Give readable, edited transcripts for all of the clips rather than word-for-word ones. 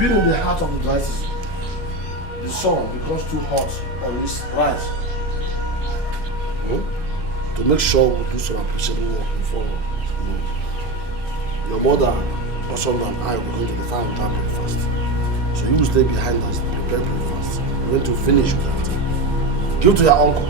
being in the heart of the crisis, the sun becomes too hot on its rise. To make sure we do some appreciable work before your mother, husband, and I will go to the farm and have breakfast. So you will stay behind us, prepare breakfast. We're going to finish with everything. Give to your uncle,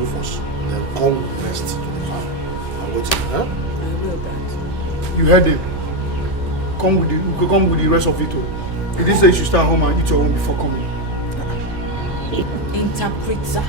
Rufus, then come rest to the farm. I'm waiting, huh? I will, Dad. You heard it. Come with the rest of it. He didn't say you should stay at home and eat your own before coming. Interpreter.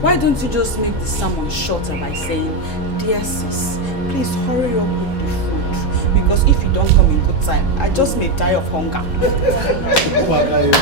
Why don't you just make the sermon shorter by saying, dear sis, please hurry up with the food. Because if you don't come in good time, I just may die of hunger. Oh my God.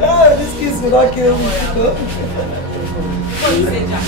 Oh, this kiss will not kill me. What you say, Jack?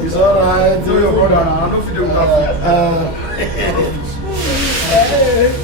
It's alright. Tell your brother now. I don't feel the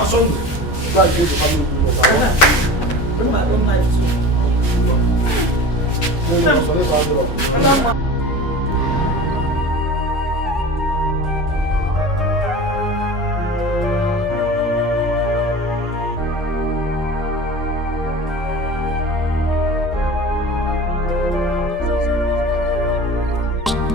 Ason, try to get the family. Bring my own knife too.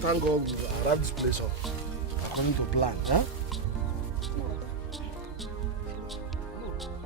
Thank God we arrived this place up according to plan, huh?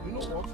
You know what?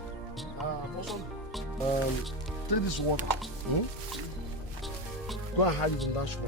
Take this water. Go and hide it in that shop.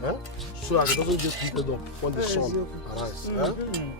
Huh? So that it doesn't get heated up when the sun arises. Huh?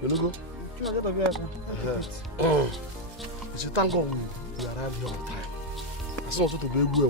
You know go? You see, thank God we arrived here on time. I still want to be able to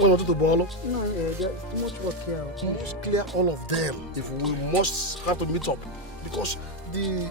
want to ball. No, there's too much work here. So just clear all of them if we must have to meet up, because the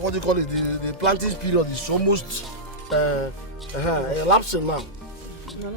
what do you call it? The planting period is almost elapsing now.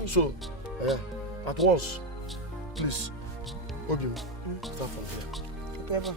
So at once, please, Obi, start from here. Okay, ma.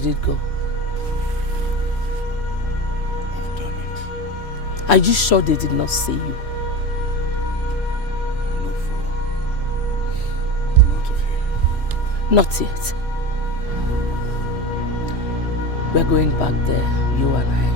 did it go? I've done it. Are you sure they did not see you? No, fool. I'm out of here. Not yet. We're going back there, you and I.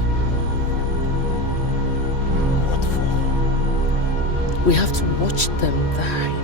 What for? We have to watch them die.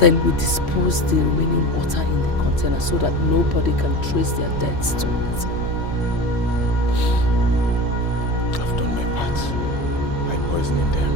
Then we dispose the remaining water in the container so that nobody can trace their deaths to it. I've done my part by poisoning them.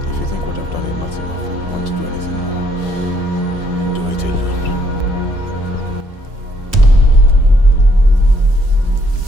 If you think what I've done is not enough and you want to do anything more, do it alone.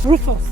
Rufus!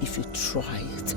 If you try it,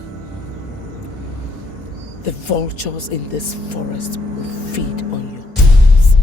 the vultures in this forest will feed on your tears.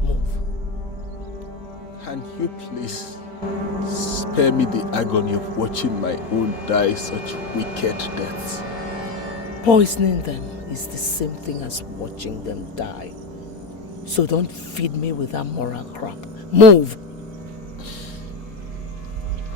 Move. Can you please spare me the agony of watching my own die such wicked deaths? Poisoning them is the same thing as watching them die. So don't feed me with that moral crap. Move!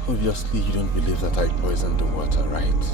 Obviously, you don't believe that I poisoned the water, right?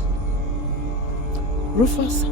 Rufus,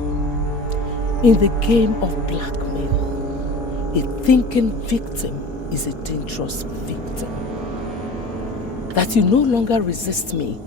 in the game of blackmail, a thinking victim is a dangerous victim. That you no longer resist me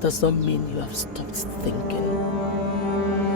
does not mean you have stopped thinking.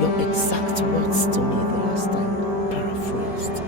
Your exact words to me the last time, paraphrased.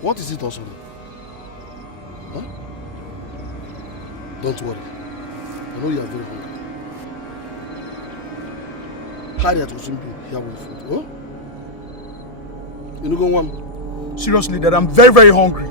What is it also? Huh? Don't worry. I know you are very hungry. Harriet will soon be here with food. Huh? You know, go one. Seriously, Dad, I'm very, very hungry.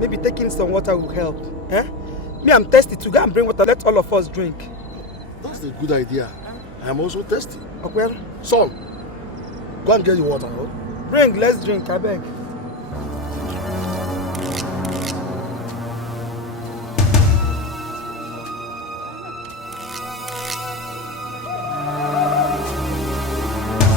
Maybe taking some water will help. Eh? Me, I'm thirsty to go and bring water. Let all of us drink. That's a good idea. I am also thirsty. Okay. Son, go and get your water. Huh? Bring, let's drink, I beg.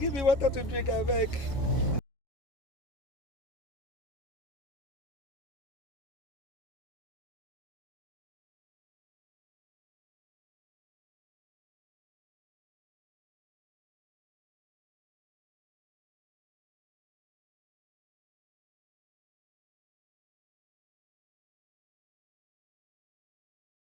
Give me water to drink, I beg.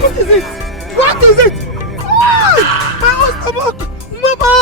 What is it? What is it? My stomach! Mama!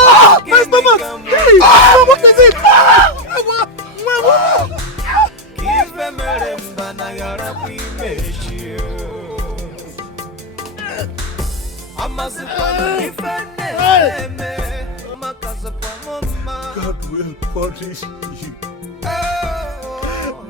My stomach! Hey! What is it? God will punish you.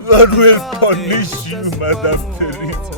God will punish you, Madam Teresa.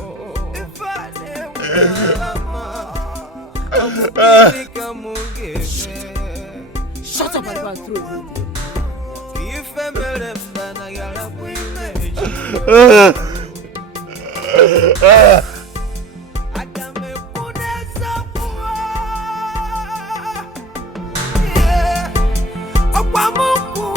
Shut up, I'll throw it.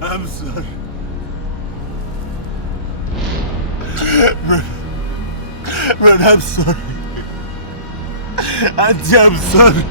I'm sorry. Brother, I'm sorry. Auntie, I'm sorry.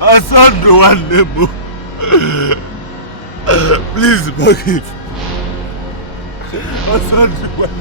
I saw no one neighbor. Please forgive. I saw no one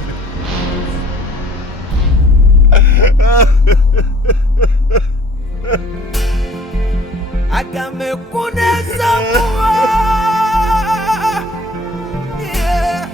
I got me kunesa kuwa. Yeah.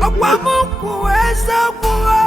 Akwamu kuweza kuwa.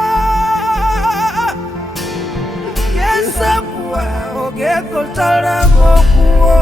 Yesa kuwa. Oge kotara mokuwa.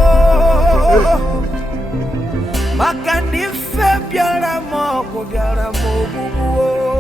Makanife biara moko biara mokuwa.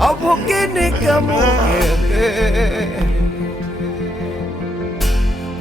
Abukini kamukebe.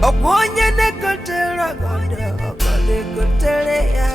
Oponye ne kotera gonde okade koterea.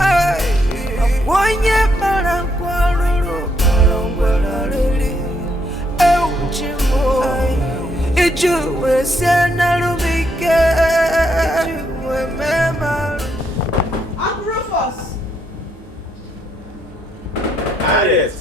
Ay, oponye para kwalulu kalongwalali. Euchimo, ijuwe sena lubike, ijuwe mema. Uncle Rufus. Harriet.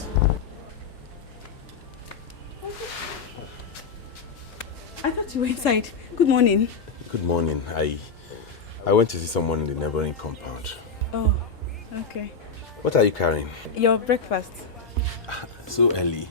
I thought you were inside. Good morning. Good morning. I went to see someone in the neighboring compound. Oh, okay. What are you carrying? Your breakfast. So early.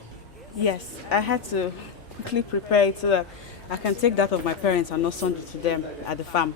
Yes, I had to quickly prepare it so that I can take that of my parents and not send it to them at the farm.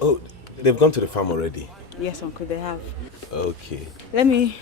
Oh, they've gone to the farm already? Yes, Uncle, they have. Okay. Let me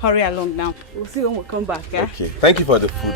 hurry along now. We'll see when we come back, eh? Okay. Thank you for the food.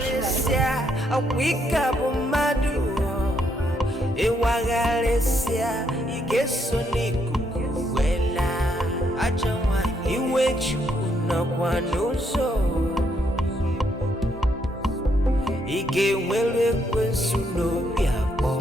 Ike nwere kwensu n'obi akpọ.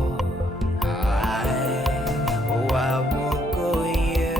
Ụwa bụ nke onye.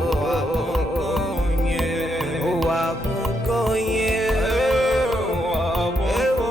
Ụwa bụ nke onye. Ụwa bụ nke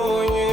onye.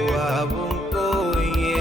Ụwa bụ nke onye.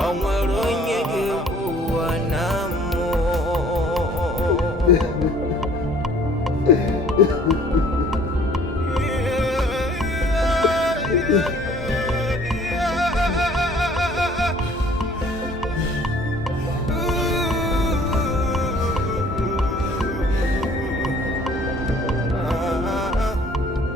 O nwere onye ga-ebu ụwa na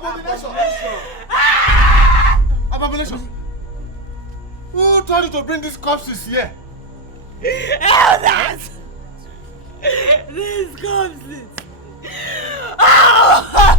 Abomination! Abomination! Who told you to bring these corpses here? Elders! These corpses! Oh!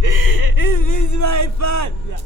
It is my father,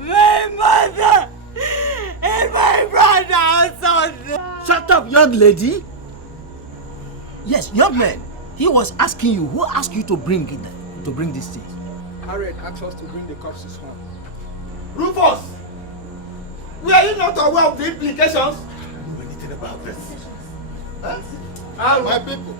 my mother, and my brother also. Shut up, young lady. Yes, young man. He was asking you, who asked you to bring this thing? Harriet asked us to bring the corpses home. Rufus! Were you not aware of the implications? I don't know anything about this. Huh? My people,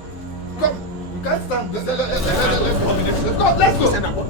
come. You can't stand. Let's go.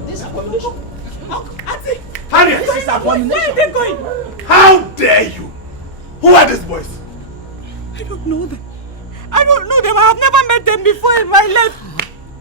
This abomination. Auntie! Harriet! This is abomination. Where are they going? How dare you? Who are these boys? I don't know them. I don't know them. I have never met them before in my life.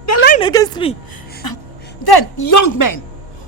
They're lying against me. Then, young men,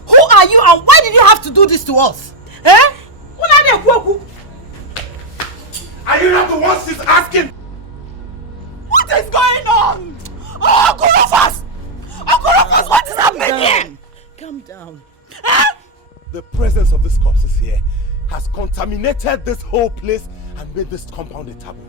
who are you and why did you have to do this to us? Eh? Are you not the ones she's asking? What is going on? Oh, Uncle Rufus! Uncle Rufus, what is happening here? Calm down. Huh? The presence of these corpses here has contaminated this whole place and made this compound a taboo.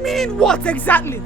Meaning what exactly?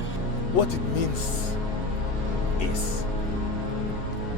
What it means is,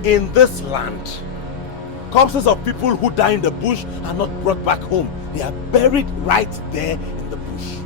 in this land, corpses of people who die in the bush are not brought back home. They are buried right there in the bush.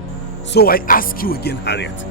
So I ask you again, Harriet,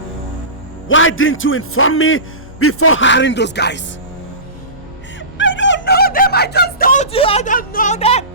why didn't you inform me before hiring those guys? I don't know them. I just told you I don't know them.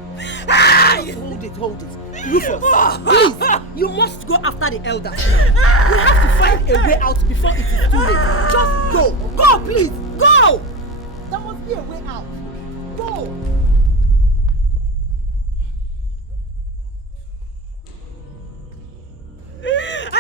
Hold it. Rufus, please, you must go after the elders now. We have to find a way out before it is too late. Just go. Go, please. Go. There must be a way out. Go.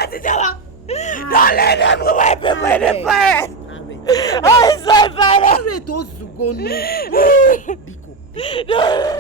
Auntie Jawa, don't let them wipe away the fire. I saw fire.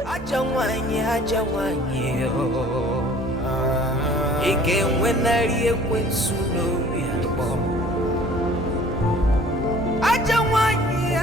Ajawanye, Ike wenari ekwensuno yabo. Ajawanye,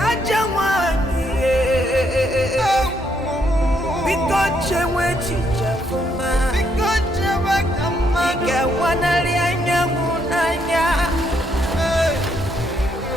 Bikoche wechicha fuma. Bikoche wakama. Ike wanari anyamunanya.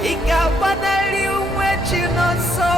Ike wanari wechinoso.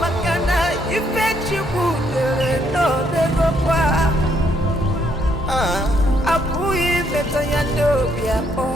Makana ifechi budere no degopa. Apuyi beta yandobia po.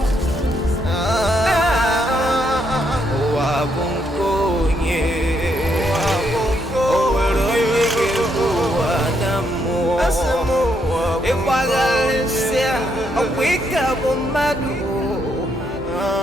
Wabunkonye. Oweroyege buwadamu. Iwagalesia awika bomadu.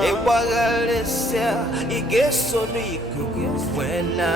Iwagalesia igeso n'ikuguwena.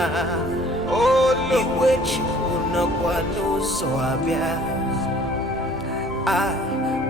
Iwechi unakwanoso abia.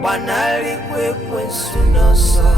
Banali kwekwensunoso.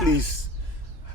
Please,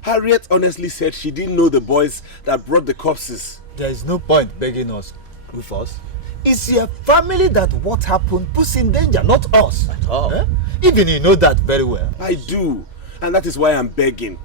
Harriet honestly said she didn't know the boys that brought the corpses. There is no point begging us, Rufus. It's your family that what happened puts in danger, not us. At all. Eh? Even you know that very well. I do, and that is why I'm begging.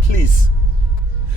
Please,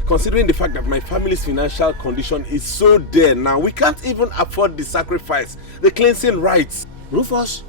considering the fact that my family's financial condition is so dire now, we can't even afford the sacrifice, the cleansing rites. Rufus,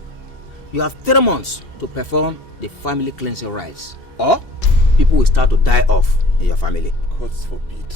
you have 3 months to perform the family cleansing rites, or people will start to die off in your family. God forbid.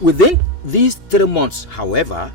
Within these 3 months, however,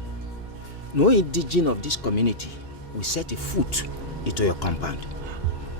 no indigene of this community will set a foot into your compound,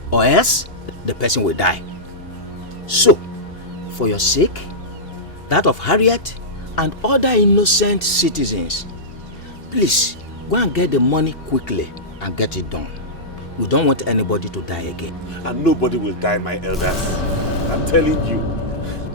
or else the person will die. So, for your sake, that of Harriet and other innocent citizens, please go and get the money quickly and get it done. We don't want anybody to die again. And nobody will die, my elders. I'm telling you,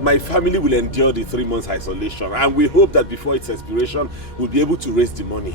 my family will endure the 3 months isolation, and we hope that before its expiration, we'll be able to raise the money.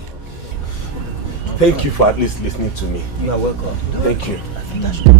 Thank you for at least listening to me. You are welcome. Thank you. I think that should be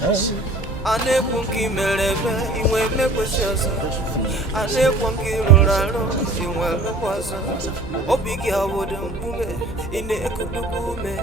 good. Anepunki melebe, iwe mekwesiasa. Anepunki loralo, iwe mekwasa. Obigi awodo mpume, ine ekudukume.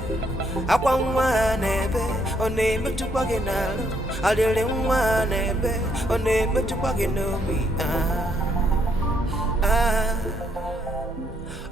Akwa nwa nebe, one metupage nalo. Adele nwa nebe, one metupage nomi.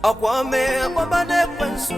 Akwame ababane kwensu.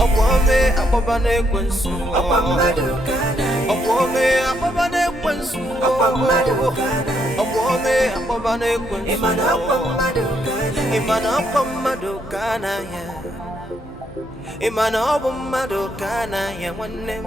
Akwame ababane kwensu. Akwame ababane kwensu. Akwame ababane kwensu. Imana akwamado kana ya. Imana abamado kana ya wanem.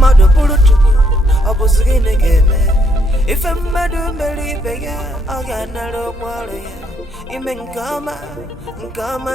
Mado bulutu abusugine geme. Ife mado melibe ya agana lo kwalo ya. Ime nkama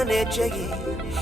nechegi.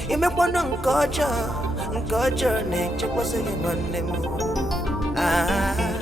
Ime kwano nkocha neche sege manemu.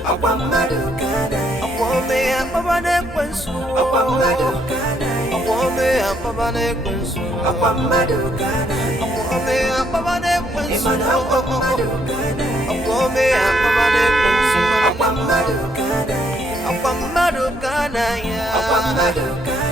Akwamado kana. Akwame apabane kwensu. Akwamado kana. Akwame apabane kwensu. Akwamado kana. Akwame apabane kwensu. Akwamado kana. Akwame apabane kwensu. Akwamado kana. Akwamado kana ya. Akwamado kana.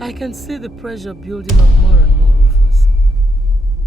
I can see the pressure building up more and more, Rufus.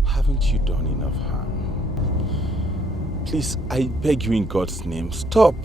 Haven't you done enough harm? Please, I beg you in God's name, stop.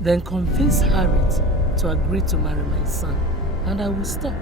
Then convince Harriet to agree to marry my son, and I will stop.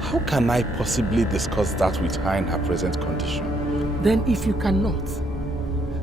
How can I possibly discuss that with her in her present condition? Then if you cannot,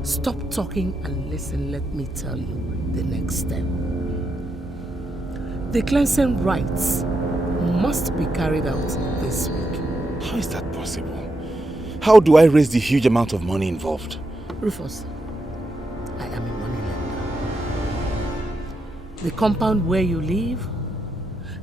stop talking and listen, let me tell you the next step. The cleansing rites must be carried out this week. How is that possible? How do I raise the huge amount of money involved? Rufus, I am a money lender. The compound where you live,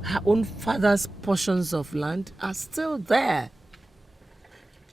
her own father's portions of land are still there.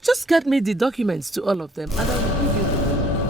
Just get me the documents to all of them and I will give you them.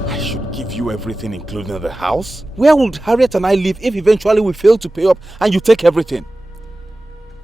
I should give you everything, including the house? Where would Harriet and I live if eventually we fail to pay up and you take everything?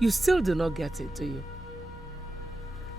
You still do not get it, do you?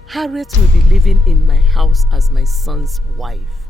Harriet will be living in my house as my son's wife.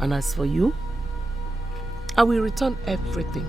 And as for you, I will return everything,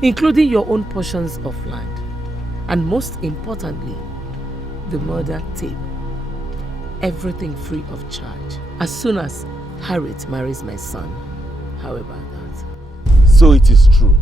including your own portions of land. And most importantly, the murder tape. Everything free of charge. As soon as Harriet marries my son. However that. So it is true.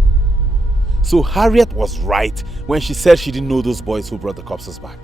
So Harriet was right when she said she didn't know those boys who brought the corpses back.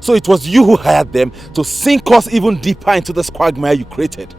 So it was you who hired them to sink us even deeper into the quagmire you created.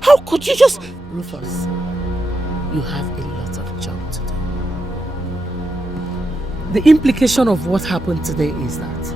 How could you just... Rufus, you have a lot of job to do. The implication of what happened today is that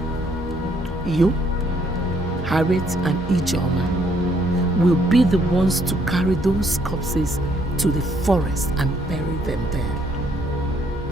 you, Harriet and Ijoma will be the ones to carry those corpses to the forest and bury them there.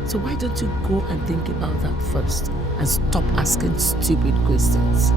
So why don't you go and think about that first and stop asking stupid questions?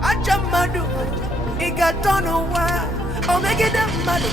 Ajamadu, igatonowa, omegede madu,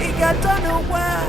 igatonowa.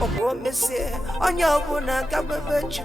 Okwomese, onyabuna kabebechu,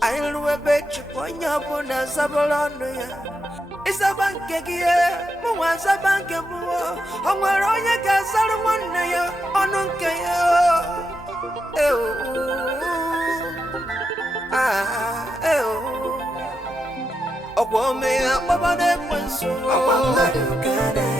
ailuwebechu, onyabuna zabolano ya. Isabanke gie, muwa zabanke buo, onwaronya kazaru mwana yo, onunke yo. Okwome akpabane kwensu,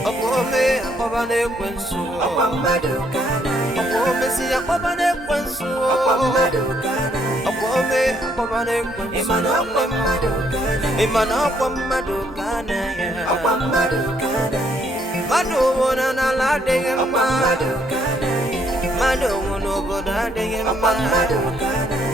okwome akpabane kwensu, okwome si akpabane kwensu, okwome akpabane kwensu, imana akwamado kana ya, mado wona na lade yema, mado wono boda de yema,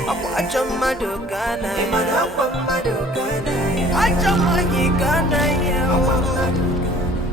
akwachamado kana, imana akwamado kana.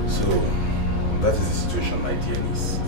So, that is the situation, my dear niece.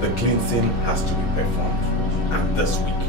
The cleansing has to be performed, and this week.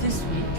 This week?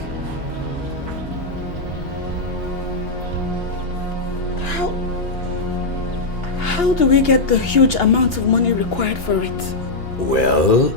How do we get the huge amount of money required for it? Well,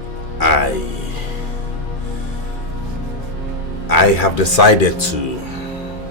I have decided to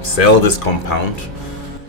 sell this compound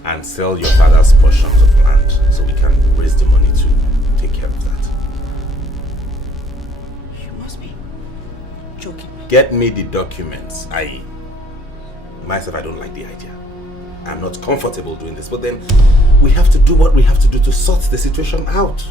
and sell your father's portions of land so we can raise the money to take care of that. You must be joking. Get me the documents. Myself, I don't like the idea. I'm not comfortable doing this, but then we have to do what we have to do to sort the situation out.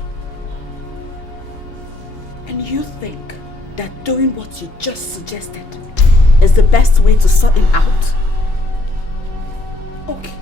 And you think that doing what you just suggested is the best way to sort him out? Okay,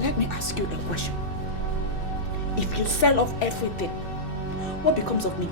let me ask you a question. If you sell off everything, what becomes of me?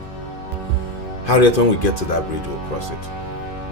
Harriet, when we get to that bridge, we'll cross it.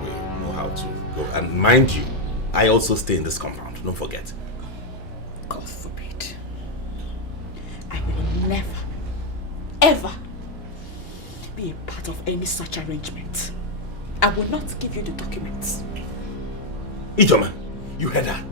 We'll know how to go. And mind you, I also stay in this compound. Don't forget. God forbid. I will never, ever be a part of any such arrangement. I will not give you the documents. Ijoma, you heard her.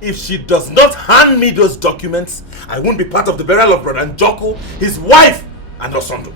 If she does not hand me those documents, I won't be part of the burial of Brother Njoku, his wife, and Osondo.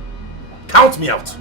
Count me out.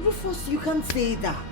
Rufus, you can't say that.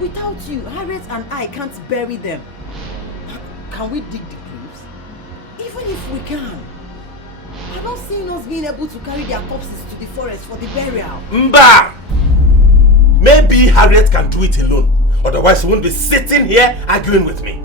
Without you, Harriet and I can't bury them. Can we dig the graves? Even if we can, I don't see us being able to carry their corpses to the forest for the burial. Mba! Maybe Harriet can do it alone. Otherwise, she won't be sitting here arguing with me.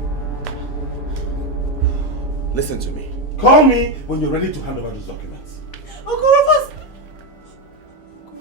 Listen to me. Call me when you're ready to hand over those documents. Uncle Rufus!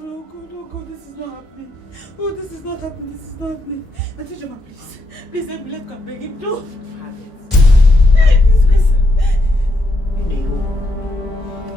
Oh God, this is not happening. Oh, this is not happening, this is not happening. Auntie Joma, please. Please help me, let come beg him. No!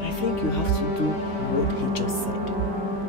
I think you have to do what he just said.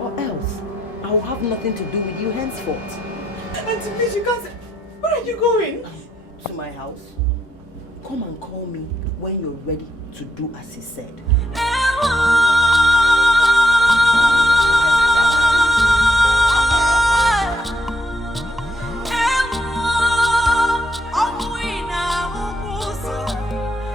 Or else, I will have nothing to do with you henceforth. Auntie, please, you can't say... Where are you going? To my house. Come and call me when you're ready to do as he said.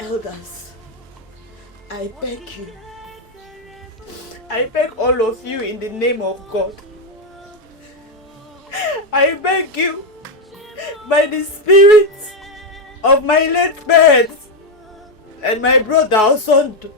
Elders, I beg you. I beg all of you in the name of God. I beg you, by the spirit of my late parents and my brother Osondo,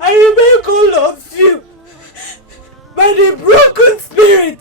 I beg all of you, by the broken spirit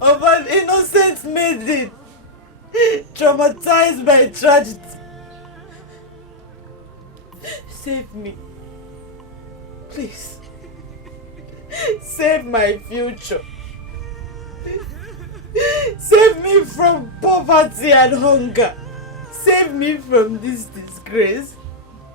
of an innocent maiden traumatized by tragedy, save me. Please. Save my future. Save me from poverty and hunger. Save me from this disgrace.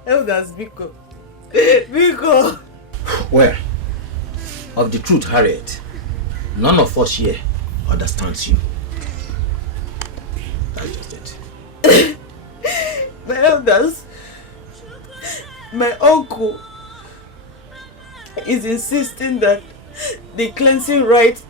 Elders, Biko. Biko. Well, of the truth, Harriet, none of us here understands you. That's just it. My elders, my uncle is insisting that the cleansing rite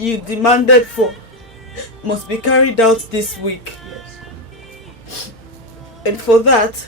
you demanded for must be carried out this week. Yes. And for that,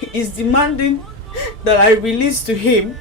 he is demanding that I release to him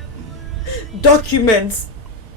documents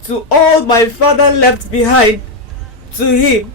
to all my father left behind to him.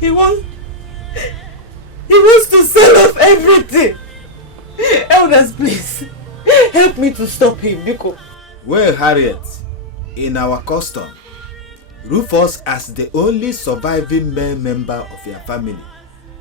He wants to sell off everything. Elders, please, help me to stop him, Biko. Well, Harriet, in our custom, Rufus, as the only surviving male member of your family,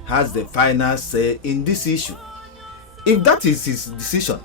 has the final say in this issue. If that is his decision,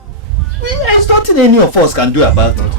there's nothing any of us can do about it.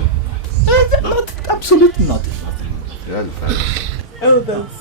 Absolutely nothing. Elders,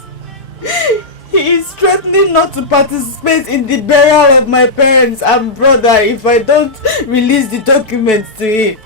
he is threatening not to participate in the burial of my parents and brother if I don't release the documents to him.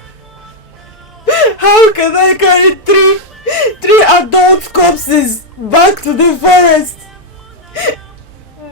How can I carry three adult corpses back to the forest,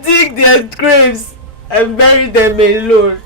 dig their graves and bury them alone?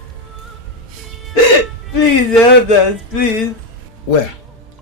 Please, elders, please. Well,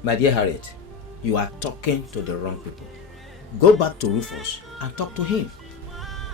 my dear Harriet, you are talking to the wrong people. Go back to Rufus and talk to him.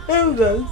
Elders,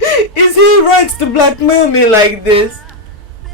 is he right to blackmail me like this?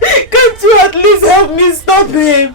Can't you at least help me stop him?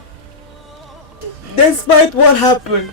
Despite what happened,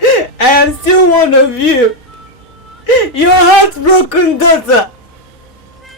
I am still one of you. Your heartbroken daughter.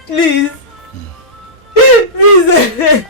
Please. Please.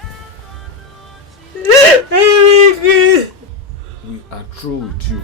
We are through with you,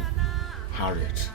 Harriet.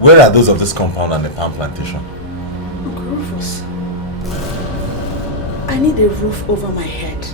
Where are those of this compound and the palm plantation? Uncle Rufus, I need a roof over my head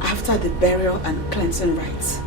after the burial and cleansing rites.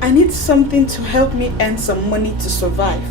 I need something to help me earn some money to survive.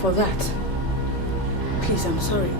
For that, please, I'm sorry,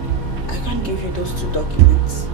I can't give you those 2 documents.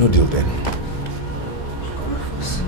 No deal then. Uncle Rufus,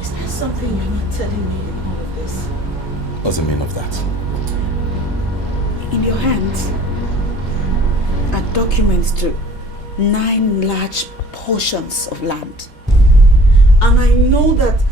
is there something you're not telling me in all of this? What's the meaning of that? In your hands are documents to 9 large portions of land. And I know that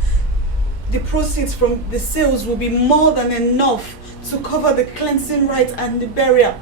the proceeds from the sales will be more than enough to cover the cleansing rites and the burial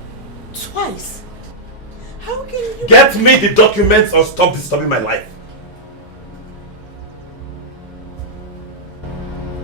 twice. How can you... Get me the documents or stop disturbing my life.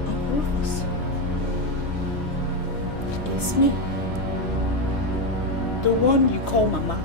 Uncle Rufus, it's me. The one you call Mama.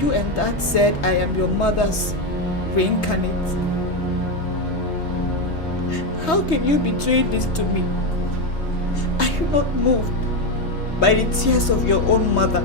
You and Dad said I am your mother's reincarnate. How can you be doing this to me? Are you not moved by the tears of your own mother?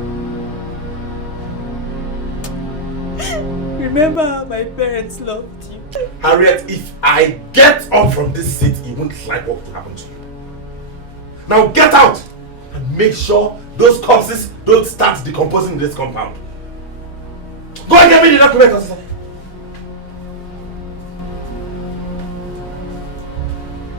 Remember how my parents loved you. Harriet, if I get up from this seat, you won't like what will happen to you. Now get out and make sure those corpses don't start decomposing in this compound. Go and get me the documents.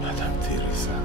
Madam Teresa,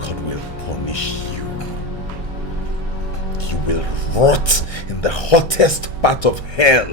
God will punish you. You will rot in the hottest part of hell.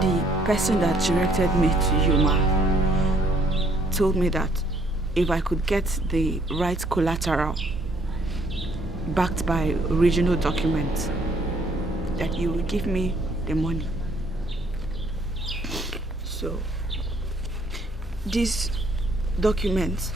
The person that directed me to you, Ma, told me that if I could get the right collateral backed by original documents, that you will give me the money. So, these documents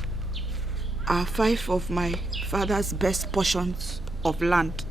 are 5 of my father's best portions of land.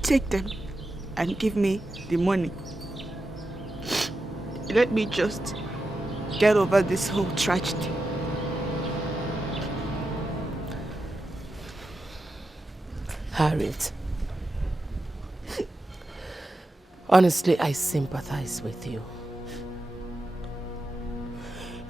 Take them and give me the money. Let me just get over this whole tragedy. Harriet, honestly, I sympathize with you.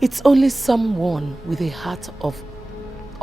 It's only someone with a heart of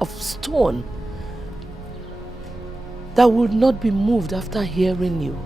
stone that would not be moved after hearing you.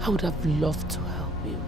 I would have loved to help you.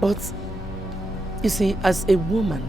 But, you see, as a woman,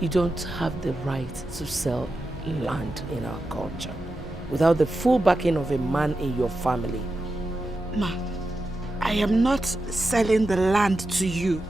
you don't have the right to sell land in our culture without the full backing of a man in your family. Ma, I am not selling the land to you.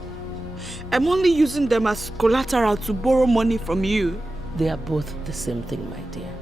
I'm only using them as collateral to borrow money from you. They are both the same thing, my dear.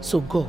So go.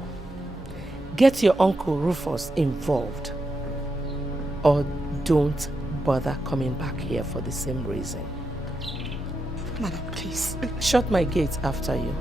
Get your Uncle Rufus involved. Or don't bother coming back here for the same reason. Madam, please. Shut my gate after you.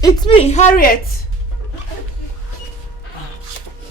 It's me, Harriet.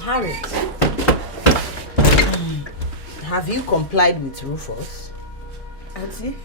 Harriet, have you complied with Rufus? Auntie,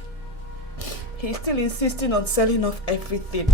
he's still insisting on selling off everything.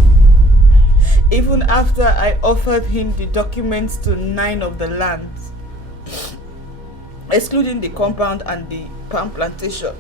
Even after I offered him the documents to 9 of the lands, excluding the compound and the palm plantation.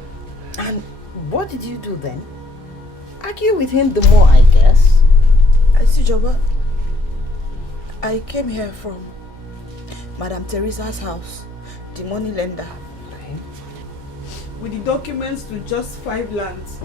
And what did you do then? Argue with him the more, I guess. Joba, I came here from Madam Teresa's house, the money lender. Okay. With the documents to just 5 lands,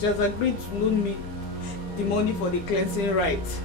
she has agreed to loan me the money for the cleansing rites.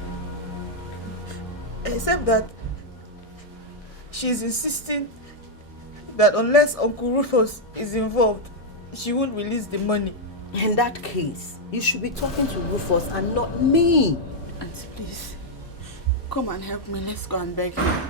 Except that she's insisting that unless Uncle Rufus is involved, she won't release the money. In that case, you should be talking to Rufus and not me. Auntie, please, come and help me. Let's go and beg him.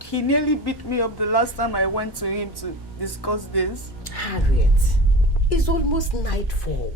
He nearly beat me up the last time I went to him to discuss this. Harriet, it's almost nightfall.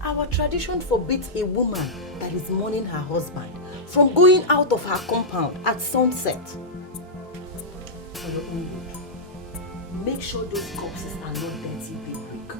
Our tradition forbids a woman that is mourning her husband from going out of her compound at sunset. For your own good, make sure those corpses are not dirty daybreak.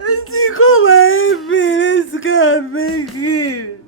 Auntie, come and help me. Let's go and beg him.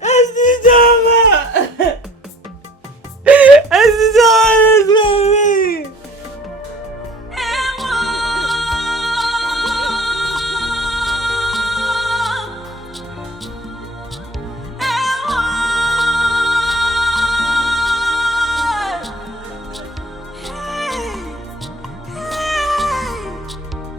Auntie Jama!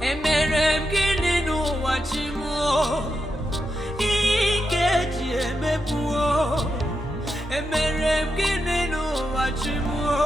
Emerem gini n'ụwa chimuo, ike ji emebuo. Emerem gini n'ụwa chimuo,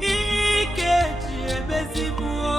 ike ji emezibuo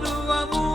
n'ụwa muo.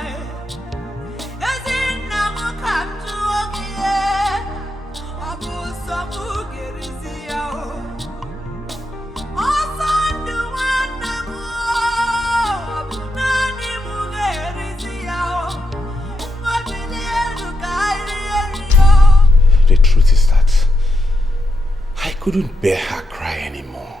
Couldn't bear her cry anymore.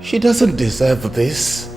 She doesn't deserve this.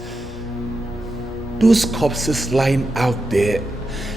Those corpses lying out there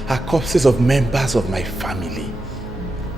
are corpses of members of my family.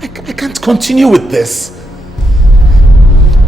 I can't continue with this.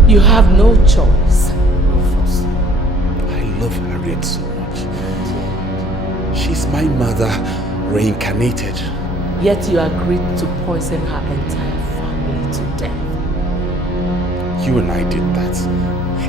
You have no choice, Rufus. I love Harriet so much. She's my mother reincarnated. Yet you agreed to poison her entire family to death. You and I did that.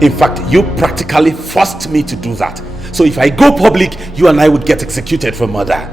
In fact, you practically forced me to do that. So if I go public, you and I would get executed for murder.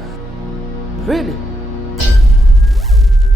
Really?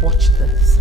Watch this.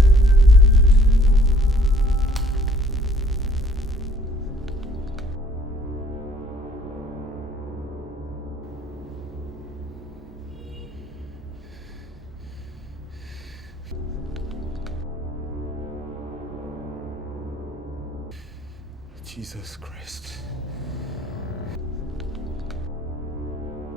Jesus Christ.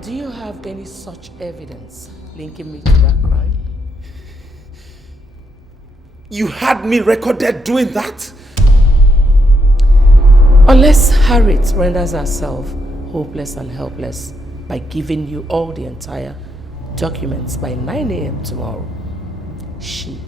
Do you have any such evidence linking me to that crime? You had me recorded doing that? Unless Harriet renders herself hopeless and helpless by giving you all the entire documents by 9 a.m. tomorrow, she,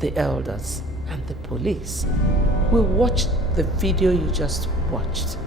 the elders, and the police will watch the video you just watched.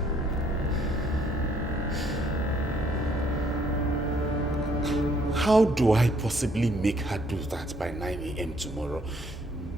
How do I possibly make her do that by 9 a.m. tomorrow?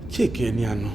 Cheke Eniano.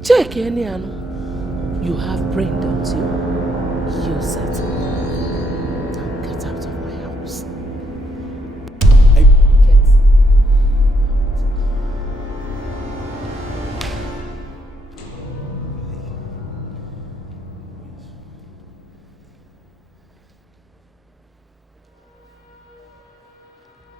Cheke Eniano. You have brain, don't you? Use it. Now get out of my house.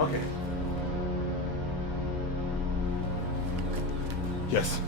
Okay. Yes.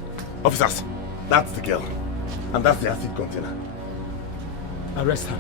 Officers, that's the girl. And that's the acid container. Arrest her.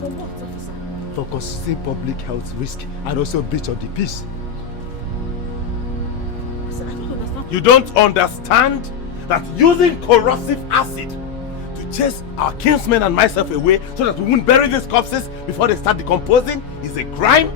For what, officer? For causing public health risk and also breach of the peace. Sir, I don't understand. You don't understand that using corrosive acid to chase our kinsmen and myself away so that we won't bury these corpses before they start decomposing is a crime?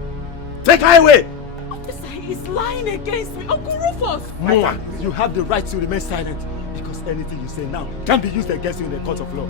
Take her away! Officer, he is lying against me. Uncle Rufus! Mama, you have the right to remain silent because anything you say now can be used against you in the court of law.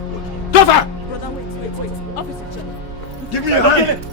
Daughter! Brother, wait. Officer, Chen. Give me your hand!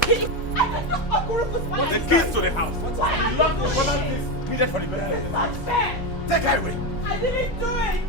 Uncle Rufus, why The are you keys to the house. Why are you doing this? Needed for the burial. It's not fair! Take her away! I didn't do it!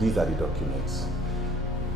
These are the documents.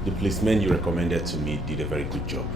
The policemen you recommended to me did a very good job.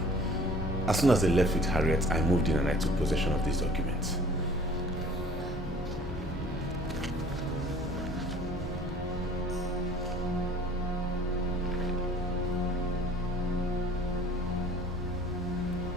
As soon as they left with Harriet, I moved in and I took possession of these documents.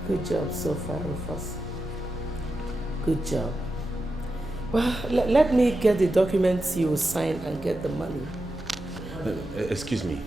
Good job so far, Rufus. Good job. Well, let me get the documents you sign and get the money. Excuse me.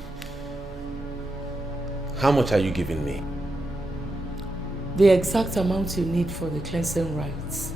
How much are you giving me? The exact amount you need for the cleansing rights.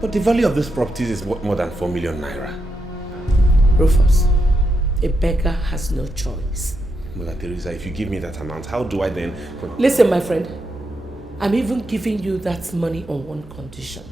But the value of these properties is more than 4 million naira. Rufus, a beggar has no choice. Mother Teresa, if you give me that amount, how do I then... Listen, my friend. I'm even giving you that money on one condition.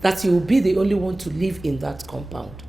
That you will be the only one to live in that compound.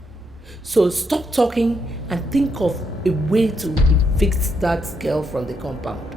So stop talking and think of a way to evict that girl from the compound.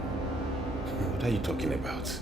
What are you talking about?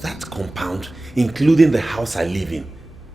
That compound, including the house I live in,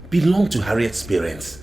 belonged to Harriet's parents.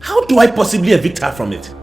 How do I possibly evict her from it?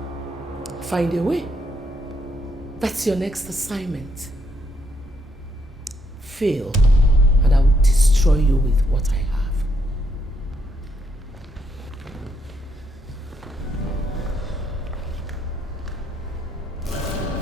Find a way. That's your next assignment. Fail, and I will destroy you with what I have.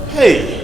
Hey!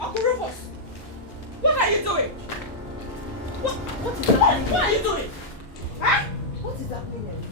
Uncle Rufus! What are you doing? What is happening? What are you doing? Huh? What is happening?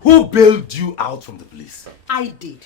Who bailed you out from the police? I did.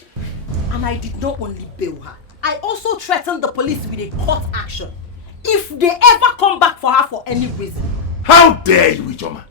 And I did not only bail her. I also threatened the police with a court action if they ever come back for her for any reason. How dare you, Ijoma?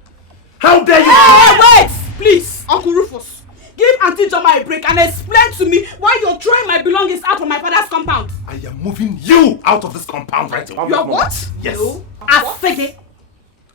How dare you? Hey, wait! Please, Uncle Rufus. Give Auntie Joma a break and explain to me why you're throwing my belongings out of my father's compound. I am moving you out of this compound right now. You're what? Yes. Asege.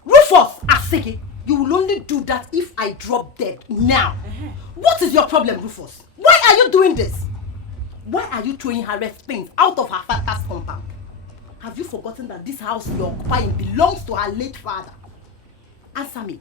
Rufus, Asege. You will only do that if I drop dead now. What is your problem, Rufus? Why are you doing this? Why are you throwing Harriet's things out of her father's compound? Have you forgotten that this house you're occupying belongs to her late father? Answer me.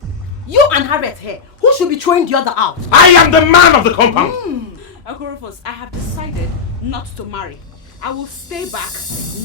You and Harriet here, who should be throwing the other out? I am the man of the compound. Uncle Rufus, I have decided not to marry. I will stay back,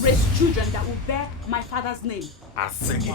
raise children that will bear my father's name. Asege,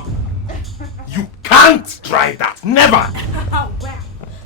you can't try that. Never. Well,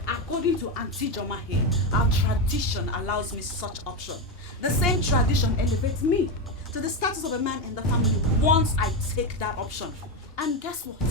according to Auntie Joma here, our tradition allows me such option. The same tradition elevates me to the status of a man in the family once I take that option. And guess what?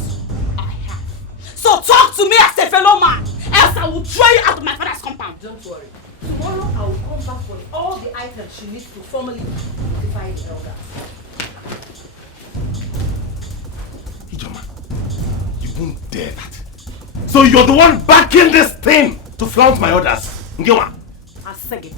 I have. So talk to me as a fellow man, else I will throw you out of my father's compound. Don't worry. Tomorrow I will come back for all the items she needs to formally notified elders. Ijoma, you won't dare that. So you're the one backing this thing to flaunt my orders. Ngewa. Asege,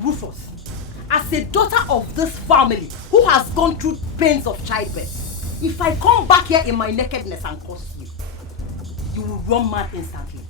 Rufus, as a daughter of this family who has gone through pains of childbirth, if I come back here in my nakedness and curse you, you will run mad instantly.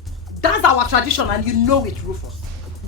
That's our tradition and you know it, Rufus.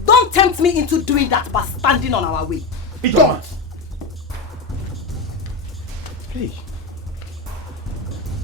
Don't tempt me into doing that by standing on our way. Don't. Hey.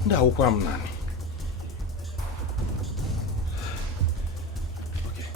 Nani. Okay.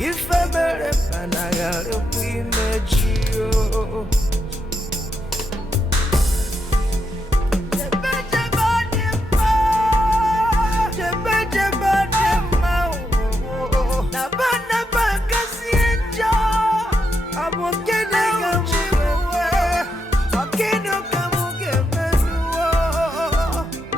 If I better find I gotta be met you.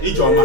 Ijoma.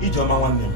Ijoma one name.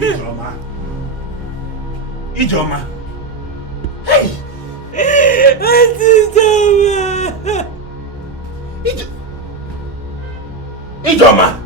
Ijoma. Ijoma. Hey! Ijoma.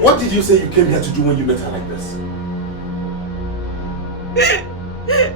What did you say you came here to do when you met her like this?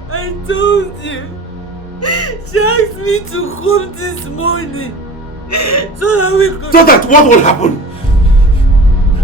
I told you. She asked me to come this morning so that we could... So that what will happen?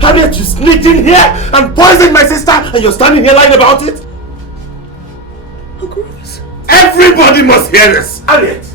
Harriet, you sneaked in here and poisoned my sister and you're standing here lying about it? Everybody must hear this! Harriet!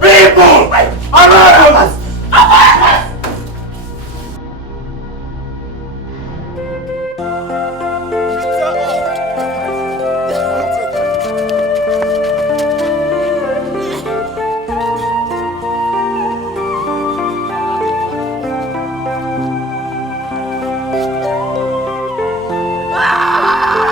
People! Around us!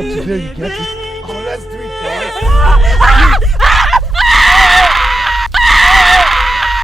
Today you get it. Oh, let's do it, boys.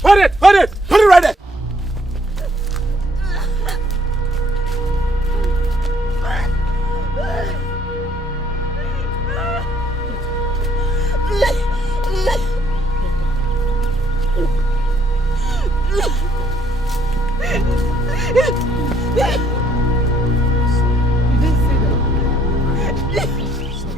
Hold it! Hold it! Hold it right there!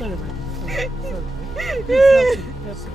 Sorry, my dear. Sorry.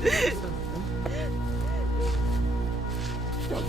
Please, help me. Let's go.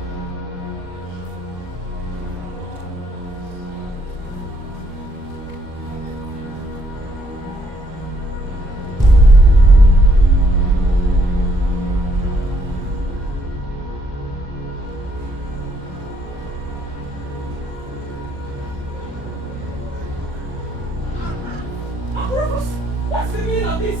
What's the meaning of this?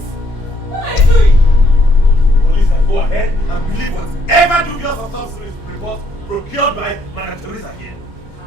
What are you doing? Police can go ahead and believe whatever dubious autopsy report procured by Madam Teresa here.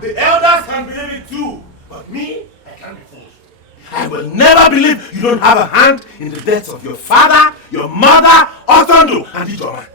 The elders can believe it too, but me, I can't be fooled. I will never believe you don't have a hand in the deaths of your father, your mother, Otondo, and Ijoma.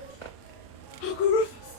Uncle Rufus,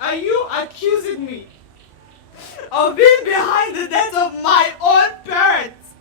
are you accusing me of being behind the death of my own parents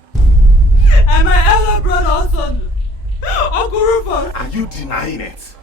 and my elder brother Otondo? Uncle Rufus! Are you denying it?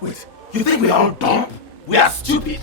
Wait, you think we are all dumb? We are stupid?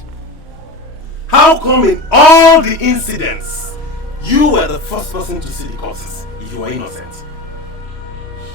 How come in all the incidents, you were the first person to see the corpses if you were innocent?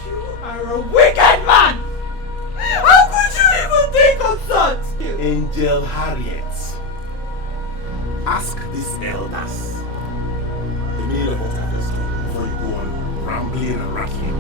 You are a wicked man! How could you even think of such? Angel Harriet, ask these elders the meaning of what I just told before you go on rambling and rattling.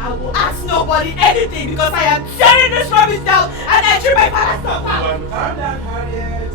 I will ask nobody anything because I am tearing this rubbish down and entering my father's compound. Calm down, Harriet.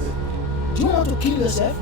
Do you want to kill yourself?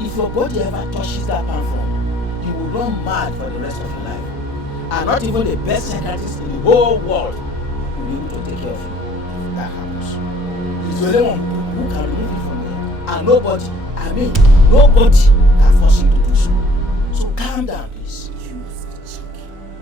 If your body ever touches that palm front, you will run mad for the rest of your life. And not even the best psychiatrist in the whole world will be able to take care of you if that happens. It's the only one who can remove it from here. And nobody can force him to do so. So calm down, please.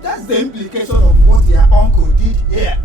That's the implication of what your uncle did here.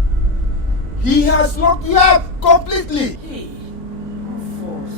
He has locked you up completely. Hey, Force,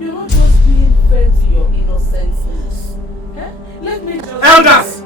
you're not just being fair to your innocence. Eh? Let me just... Elders!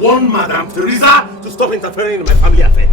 Warn Madam Teresa to stop interfering in my family affair.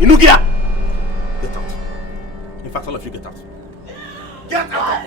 Inugia! Get out. In fact, all of you get out. Get out!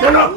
Get out!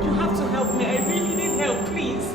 You have to help me. I really need help, please.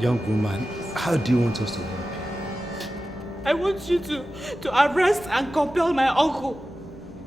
Young woman, how do you want us to help you? I want you to arrest and compel my uncle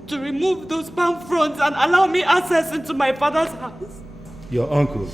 to remove those palm fronds and allow me access into my father's house. Your uncle?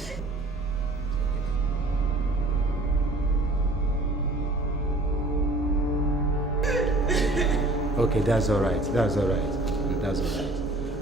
Okay, that's all right. That's all right. That's all right.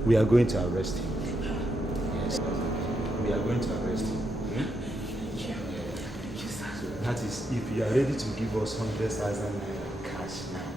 We are going to arrest him. Yes. We are going to arrest him. So that is, if you are ready to give us 100,000 naira cash now,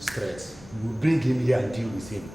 straight, we will bring him here and deal with him.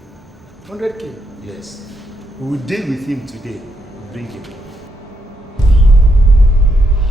100K? Yes. We will deal with him today. We'll bring him.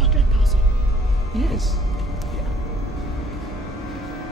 100,000? Yes.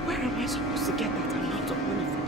Where am I supposed to get that amount of money from?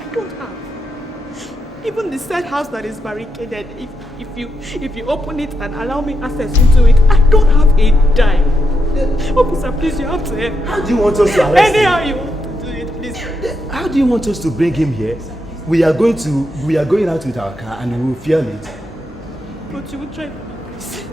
I don't have. Even the said house that is barricaded, if you open it and allow me access into it, I don't have a dime. Officer, please, you have to help. How do you want us to arrest him? Anyhow you want to do it, please. How do you want us to bring him here? We are going out with our car and we will fuel it. But you will try for me, please.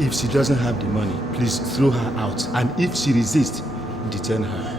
If she doesn't have the money, please throw her out. And if she resists, detain her.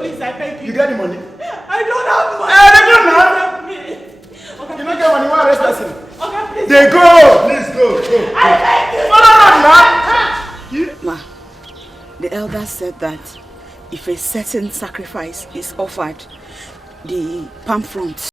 Please, I beg you. You get the money? I don't have money. They don't have. Help me. Okay, You don't get money, why arrest person? Okay, please. They go! Please go. I beg you. Ma, the elder said that if a certain sacrifice is offered, the palm front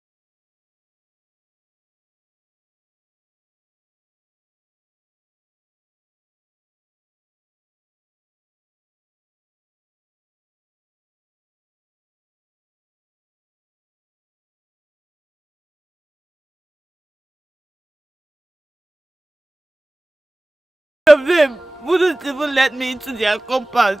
of them wouldn't even let me into their compound.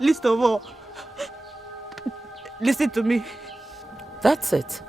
Least of all, listen to me. That's it.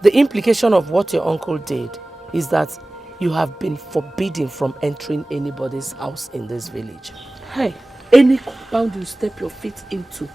The implication of what your uncle did is that you have been forbidden from entering anybody's house in this village. Hey, any compound you step your feet into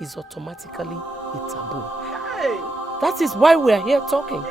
is automatically a taboo. Hey. That is why we are here talking.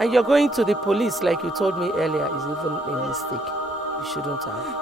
And you're going to the police like you told me earlier is even a mistake. You shouldn't have.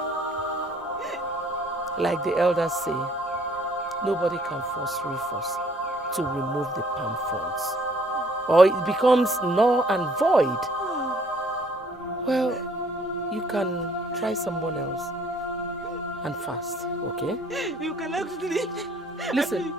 Like the elders say, nobody can force Rufus to remove the palm fronds, or it becomes null and void. Well, you can try someone else and fast, okay? You can actually... Listen,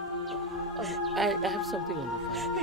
I have something on the phone.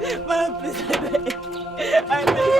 Hey, Mama, please, I beg.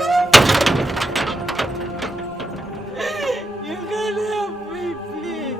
You can help me, please.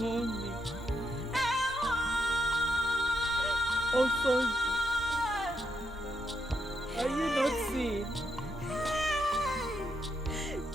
Mommy. Oh, son. Are you not seeing?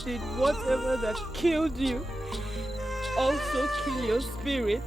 Did whatever that killed you also kill your spirit?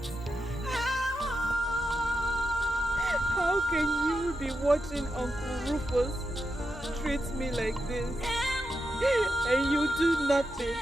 How can you be watching Uncle Rufus treat me like this and you do nothing?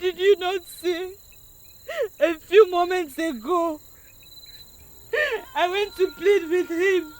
Did you not see? A few moments ago, I went to plead with him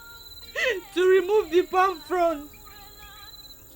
to remove the palm frond.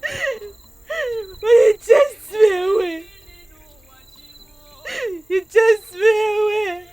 But he chased me away. He chased me away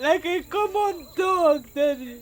like a common dog, Daddy.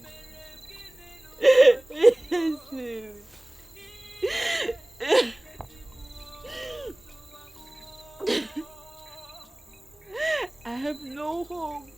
I have no home,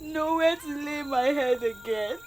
nowhere to lay my head again.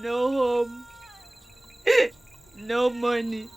No home, no money,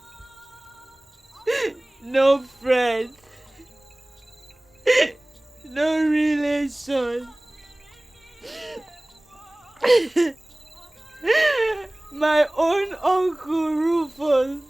no friends, no relation. My own Uncle Rufus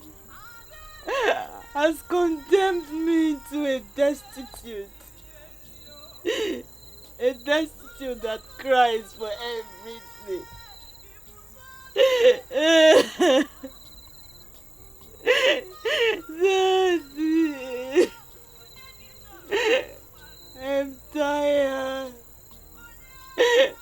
has condemned me to a destitute. A destitute that cries for everything. Daddy, I'm tired.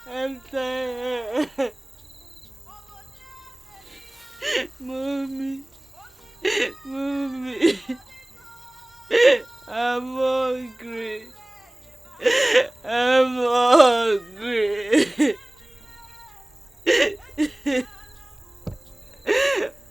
I'm tired. Mommy. Mommy. I'm hungry. I'm hungry.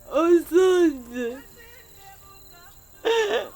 Oh, Sunday.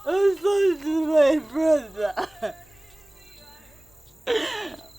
Oh, Sunday, my brother.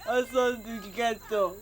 Oh, Sunday, get up.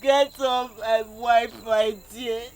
Get up and wipe my tears.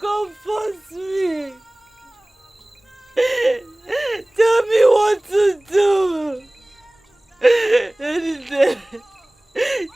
Comfort me. Tell me what to do.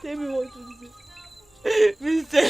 Tell me what to do. Mister.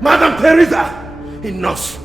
Madam Teresa! Enough!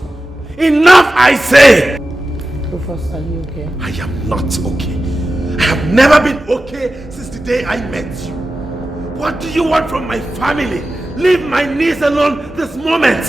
Enough, I say! Rufus, are you okay? I am not okay. I have never been okay since the day I met you. What do you want from my family? Leave my niece alone this moment!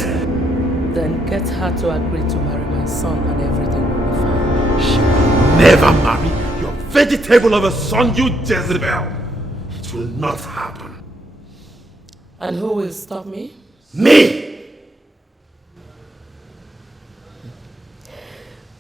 Then get her to agree to marry my son and everything will be fine. She will never marry your vegetable of a son, you Jezebel! It will not happen. And who will stop me? Me!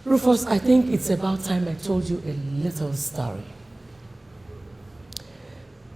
Rufus, I think it's about time I told you a little story.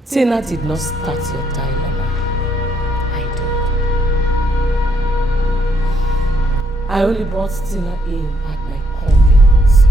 Tina did not start your dilemma. I did. I only brought Tina in at my convenience.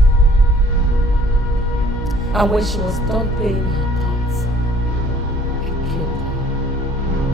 And when she was done playing her part, I killed her.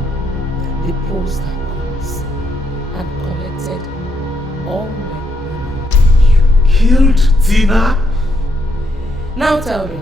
Deposed her guns and collected all my money. You killed Tina? Now tell me,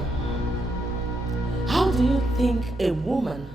how do you think a woman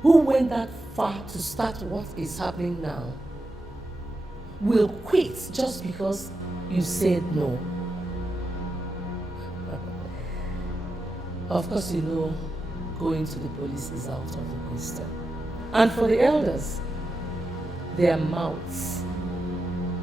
who went that far to start what is happening now will quit just because you said no? Of course, you know, going to the police is out of the question. And for the elders, their mouths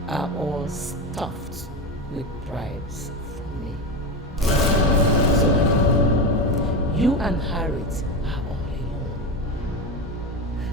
are all stuffed with bribes from me. So, you and Harriet are all alone.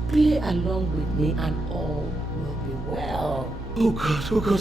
Play along with me and all will be well. Oh God,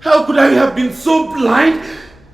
how could I have been so blind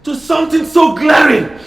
to something so glaring?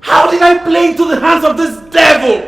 How did I play into the hands of this devil?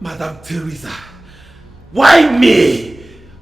Madame Teresa, why me?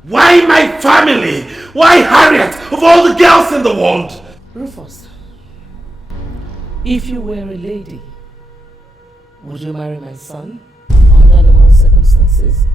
Why my family? Why Harriet of all the girls in the world? Rufus, if you were a lady, would you marry my son under normal circumstances?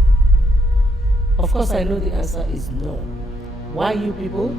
Of course, I know the answer is no. Why you people?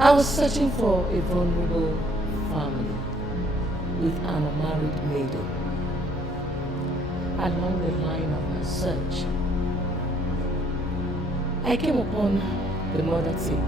I was searching for a vulnerable family with an unmarried maiden. Along the line of my search, I came upon the mother tea.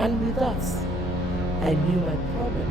And with that, I knew my problem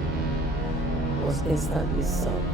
was instantly solved.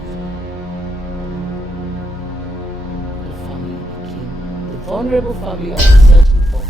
The family became the vulnerable family I was searching for,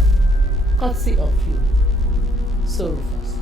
courtesy of you. So Rufus,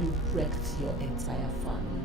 you wrecked your entire family,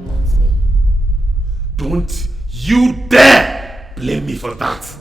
not me. Don't you dare blame me for that!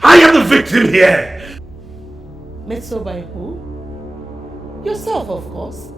I am the victim here! Made so by who? Yourself, of course.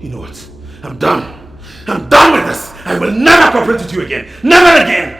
You know what? I'm done. I'm done with this. I will never cooperate with you again. Never again.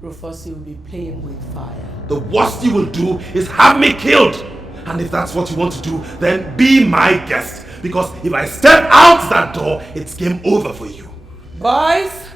Rufus, you will be playing with fire. The worst you will do is have me killed. And if that's what you want to do, then be my guest. Because if I step out that door, it's game over for you. Boys!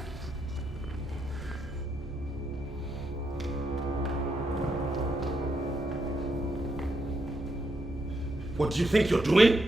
What do you think you're doing?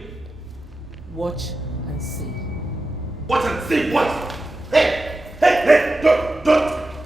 Watch and see. Watch and see what? Hey!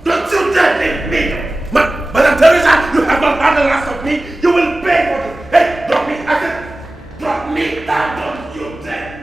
Don't you dare leave me! Madame Teresa, you have not had the last of me. You will pay for this. Hey, drop me! I said, drop me down! Don't you dare!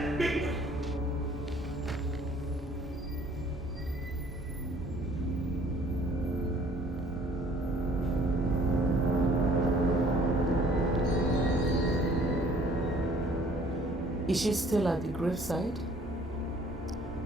Is she still at the graveside?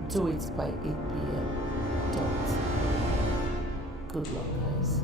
Do it by 8 p.m. Don't. Good luck, guys.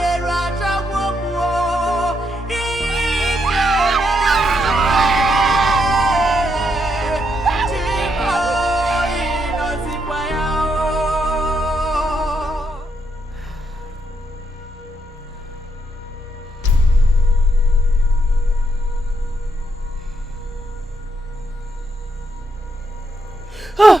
How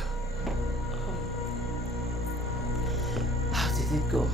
did it go?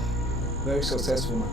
Very successful, man.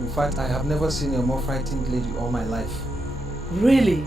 In fact, I have never seen a more frightened lady all my life. Really?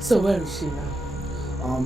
So where is she now?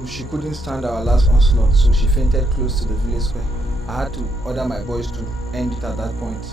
She couldn't stand our last onslaught, so she fainted close to the village square. I had to order my boys to end it at that point.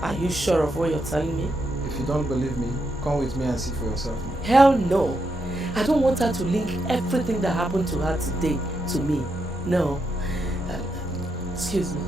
Are you sure of what you're telling me? If you don't believe me, come with me and see for yourself. Hell no. I don't want her to link everything that happened to her today to me. No. Excuse me.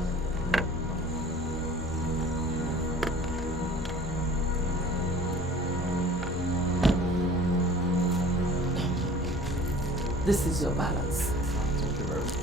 This is your balance. Thank you very much.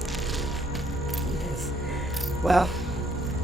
Yes. Well,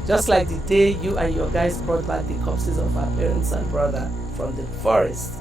just like the day you and your guys brought back the corpses of our parents and brother from the forest,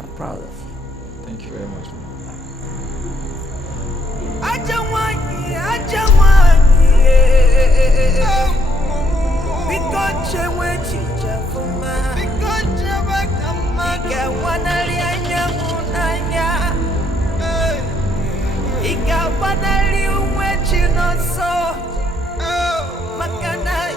I'm proud of you. Thank you very much.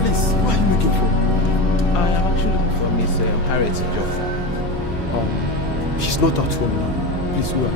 Please, why are you looking for? I am actually looking for Miss Harriet Joe. She's not at home now. Please, who are you?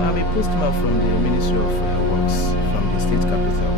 I'm a postman from the Ministry of Works from the state capital.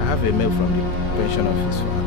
I have a mail from the pension office for her.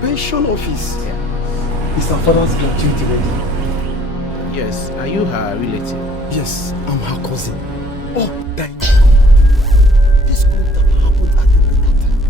Pension office? Yeah. Is her father's gratuity ready? Yes. Are you her relative? Yes, I'm her cousin. Oh, thank you. This could have happened at a better time.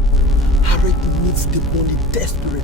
Harriet needs the money desperately.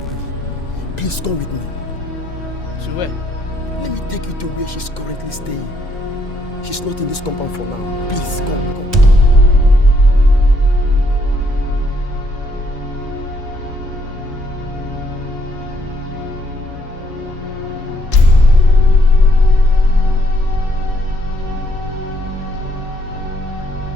Please come with me. To where? Let me take you to where she's currently staying. She's not in this compound for now. Please, come.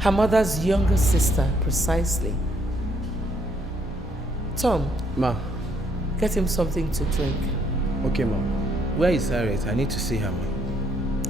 Her mother's younger sister, precisely. Tom. Ma. Get him something to drink. Okay, Ma. Where is Harriet? I need to see her, Ma.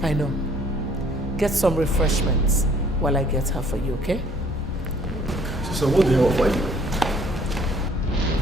I know. Get some refreshments while I get her for you, okay? So what do you offer you?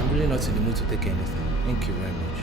I'm really not in the mood to take anything. Thank you very much.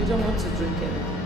You don't want to drink anything?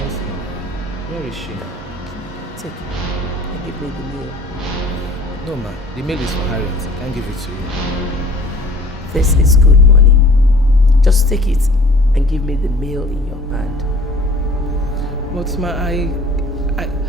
Yes, Ma. Where is she? Take it and give me the meal. No, ma. The meal is for Harriet. I can't give it to you. This is good money. Just take it and give me the meal in your hand. But, ma,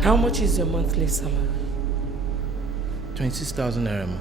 How much is your monthly salary? 26,000 naira, ma.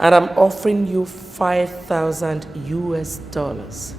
And I'm offering you $5,000 US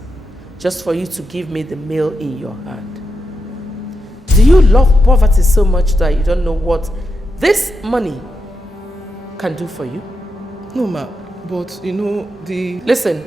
just for you to give me the meal in your hand. Do you love poverty so much that you don't know what this money can do for you? No, ma, but you know, Listen,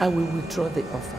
I will withdraw the offer.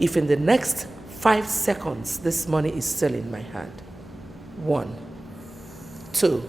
If in the next 5 seconds this money is still in my hand. 1, 2,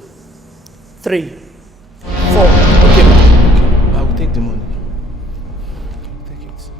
3, 4. Okay, ma. Okay, I will take the money. Take it.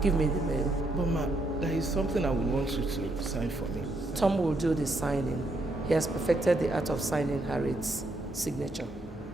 Give me the mail. But ma, there is something I would want you to sign for me. Tom will do the signing. He has perfected the art of signing Harriet's signature.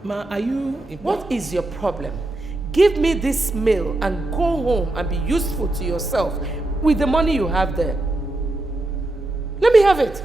Ma, are you... What is your problem? Give me this mail and go home and be useful to yourself with the money you have there. Let me have it.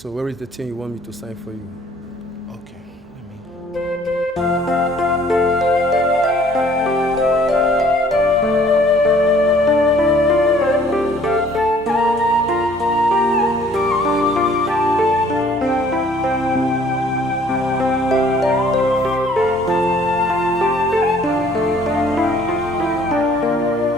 So where is the thing you want me to sign for you? Okay,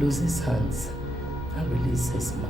loose his hands and release his mouth.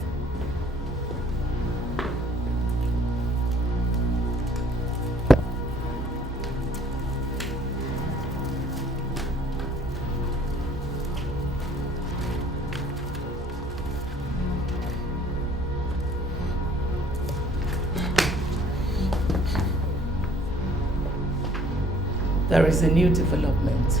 There is a new development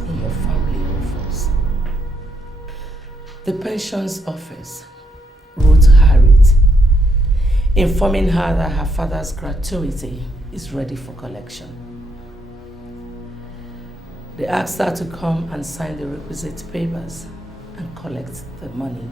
in your family, Rufus. The pensions office wrote Harriet, informing her that her father's gratuity is ready for collection. They asked her to come and sign the requisite papers and collect the money,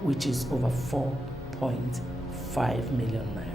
which is over 4.5 million naira.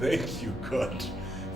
Thank you, God.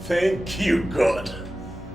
Thank you, God.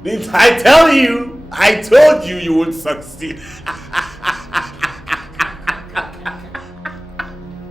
Didn't I tell you? I told you you would succeed.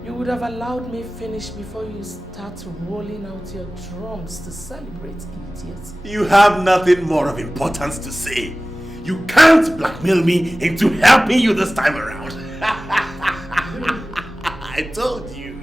You would have allowed me finish before you start rolling out your drums to celebrate, idiot. You have nothing more of importance to say. You can't blackmail me into helping you this time around. I told you.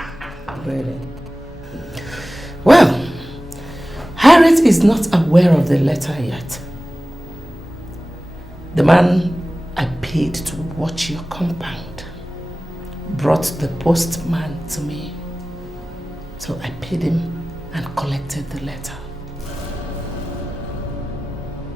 Really? Well, Harriet is not aware of the letter yet. The man I paid to watch your compound brought the postman to me. So I paid him and collected the letter.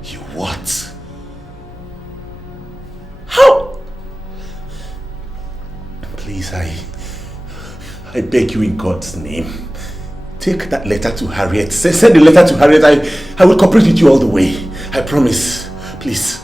You what? How? Please, I beg you in God's name. Take that letter to Harriet. Send the letter to Harriet. I will cooperate with you all the way. I promise. Please.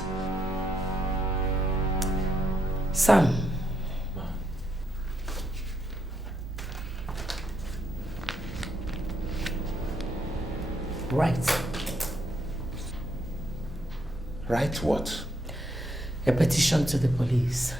Sam. Right. Write what? A petition to the police.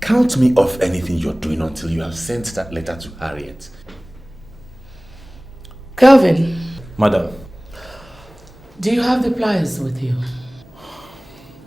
Count me off anything you're doing until you have sent that letter to Harriet. Kelvin. Madam. Do you have the pliers with you?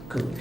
Good.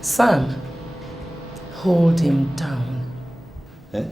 Sam, hold him down. Eh?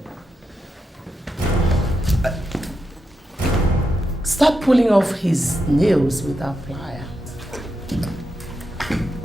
Stop pulling off his nails with that plier.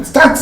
Start!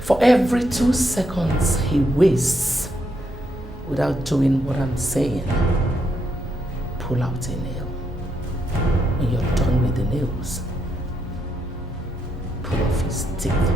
For every 2 seconds he wastes without doing what I'm saying, pull out a nail. When you're done with the nails, pull off his teeth.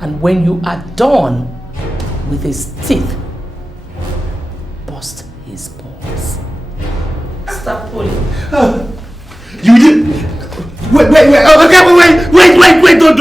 And when you are done with his teeth, bust his balls. Stop pulling. You did. Wait, don't.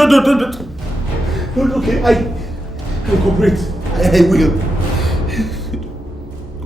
Okay, I will cooperate. I will.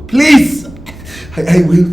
Please, I will.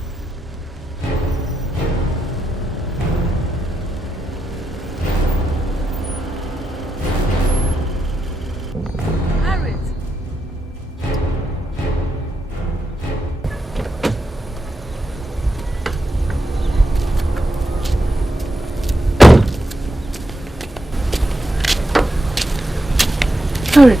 Harriet,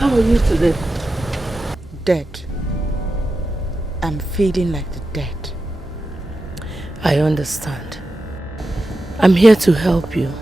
how are you today? Dead. I'm feeling like the dead. I understand. I'm here to help you.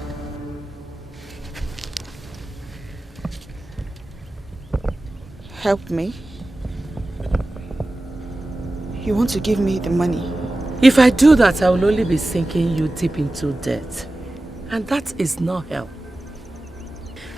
Help me? You want to give me the money? If I do that, I will only be sinking you deep into debt. And that is not help.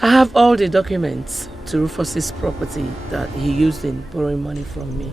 I have all the documents to Rufus's property that he used in borrowing money from me.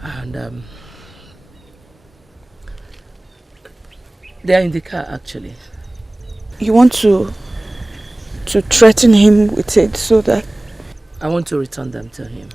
And they are in the car actually. You want to threaten him with it so that... I want to return them to him.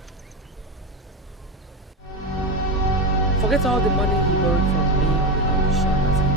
Forget all the money he borrowed from me on the condition that he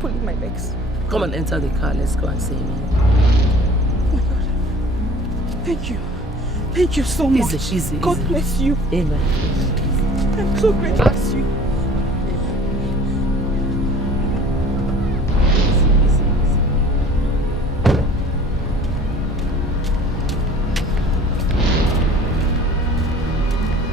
pulling my legs. Come and enter the car. Let's go and see him. Oh my God. Thank you. Thank you so much. Easy. God bless you. Amen. I'm so grateful to you.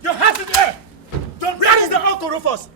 Your hands in the air! Where is the Uncle Rufus?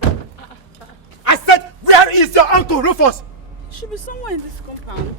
I said, where is your Uncle Rufus? He should be somewhere in this compound.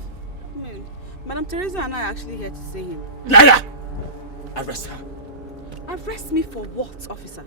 Madam Teresa and I are actually here to see him. Liar! Arrest her. Arrest me for what, officer?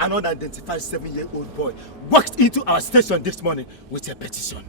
An unidentified 7-year-old boy walked into our station this morning with a petition.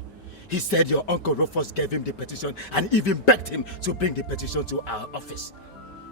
He said your Uncle Rufus gave him the petition and even begged him to bring the petition to our office.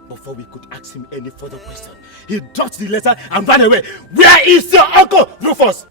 Before we could ask him any further question, he dropped the letter and ran away. Where is your Uncle Rufus?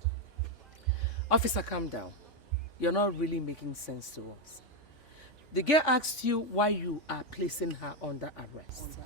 Officer, calm down. You're not really making sense to us. The girl asked you why you are placing her under arrest.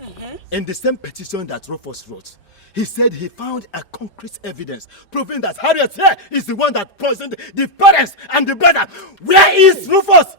In the same petition that Rufus wrote, he said he found a concrete evidence proving that Harriet here is the one that poisoned the parents and the brother. Where is Rufus?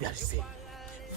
Where is he?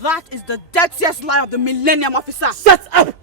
That is the dirtiest lie of the millennium, officer. Shut up!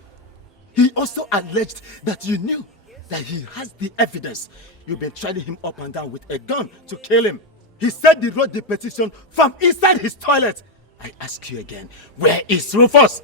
He also alleged that you knew that he has the evidence. You've been trailing him up and down with a gun to kill him. He said he wrote the petition from inside his toilet. I ask you again, where is Rufus?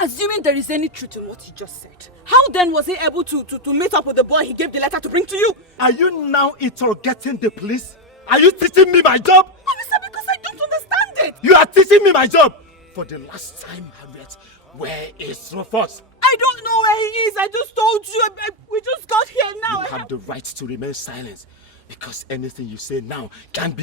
Assuming there is any truth in what he just said, how then was he able to meet up with the boy he gave the letter to bring to you? Are you now interrogating the police? Are you teaching me my job? Officer, because I don't understand it. You are teaching me my job. For the last time, Harriet, where is Rufus? I don't know where he is. I just told you. We just got here now. You have the right to remain silent because anything you say now can be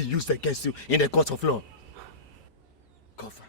used against you in a court of law. Cover.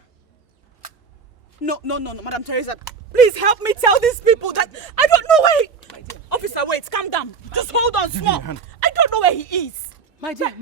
No, Madam Teresa. Please help me tell these people that I don't know where he... Officer, wait, calm down. Just hold on small. I don't know where he is. My dear.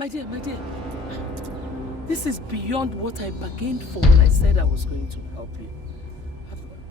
This is beyond what I bargained for when I said I was going to help you.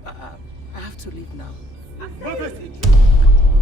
I have to leave now. Move it!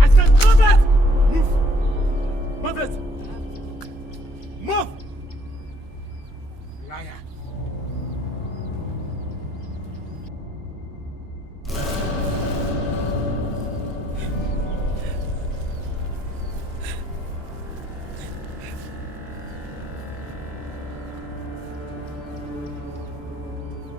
I said move it! Move! Move it! Move! Liar!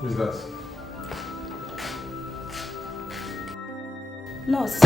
Who's that? Nurse.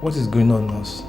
What is going on, nurse?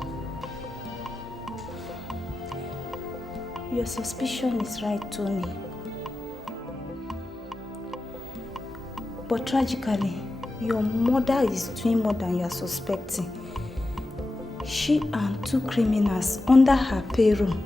Your suspicion is right, Tony. But tragically, your mother is doing more than you are suspecting. She and 2 criminals under her payroll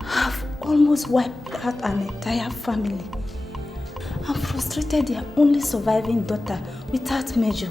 have almost wiped out an entire family and frustrated their only surviving daughter without measure,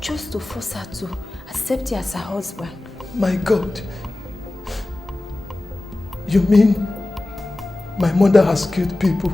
just to force her to accept you as her husband. My God. You mean my mother has killed people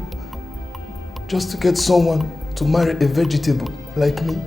just to get someone to marry a vegetable like me?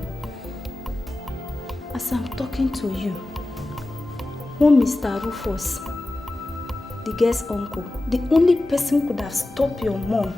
As I'm talking to you, one Mr. Rufus, the girl's uncle, the only person who could have stopped your mom,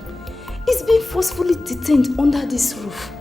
is being forcefully detained under this roof.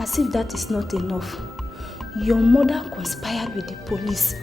As if that is not enough, your mother conspired with the police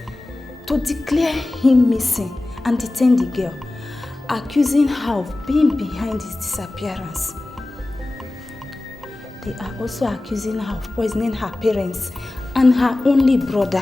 to declare him missing and detain the girl, accusing her of being behind his disappearance. They are also accusing her of poisoning her parents and her only brother,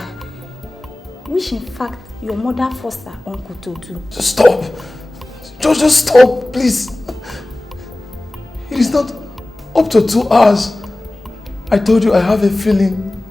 which in fact your mother forced her uncle to do. Stop! Just stop, please. It is not up to 2 hours. I told you I have a feeling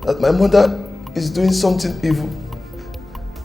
that my mother is doing something evil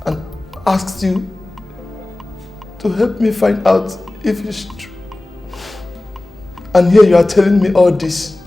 and asked you to help me find out if it's true. And here you are telling me all this.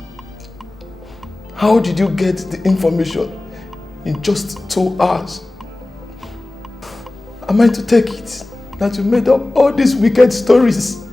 How did you get the information in just 2 hours? Am I to take it that you made up all these wicked stories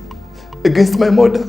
against my mother?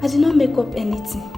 I did not make up anything.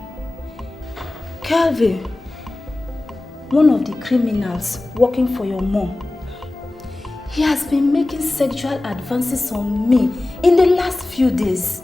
Calvin, one of the criminals working for your mom, he has been making sexual advances on me in the last few days.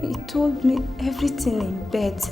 He told me everything in bed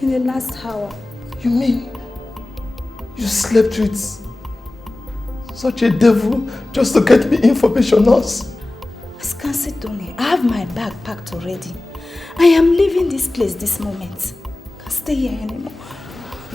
in the last hour. You mean you slept with such a devil just to get me information on us? Scansi Tony, I have my bag packed already. I am leaving this place this moment. I can't stay here anymore.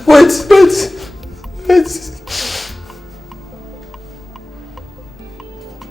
Wait.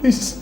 Please,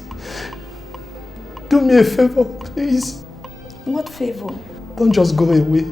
do me a favor, please. What favor? Don't just go away.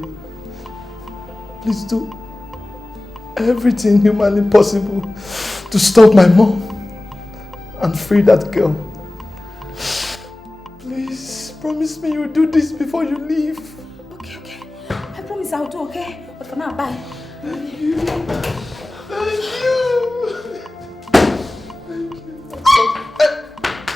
Please do everything humanly possible to stop my mom and free that girl. Please, promise me you'll do this before you leave. Okay. I promise I'll do, okay? But for now, bye. Thank you.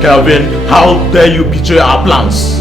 Kelvin, how dare you betray our plans?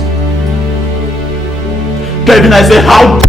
Kelvin, I say how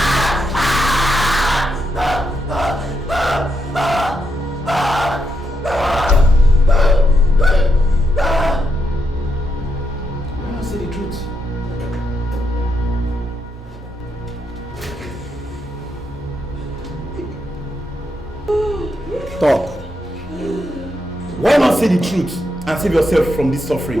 and save yourself from this suffering.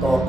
Talk.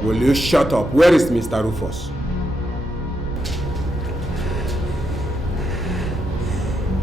Will you shut up? Where is Mr. Rufus?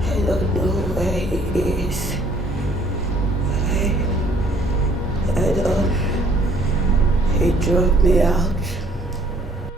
I don't know where he is. I don't. He drove me out.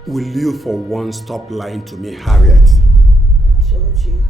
Will you for once stop lying to me, Harriet? I told you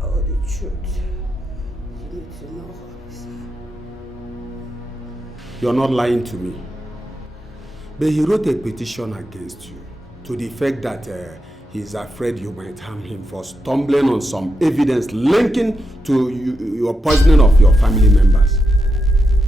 all the truth. You need to know. You're not lying to me. But he wrote a petition against you to the effect that he's afraid you might harm him for stumbling on some evidence linking to your poisoning of your family members.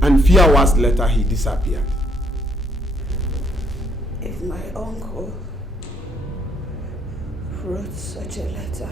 And few hours later, he disappeared. If my uncle wrote such a letter,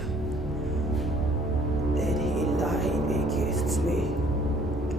then he lied against me.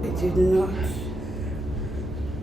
He did not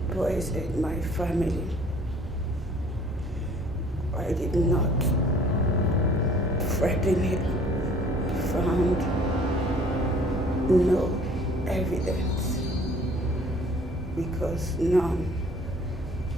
poison my family. I did not threatened him. He found no evidence because none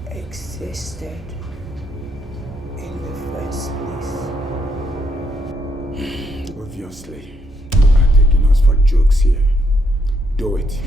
existed in the first place. Obviously, you are taking us for jokes here. Do it.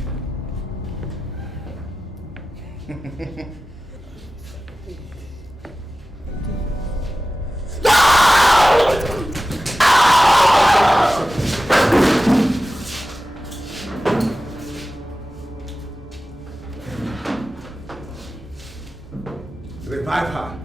Revive her.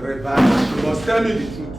Revive her. You must tell me the truth.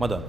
Madam.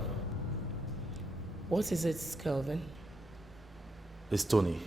What is it, Kelvin? It's Tony.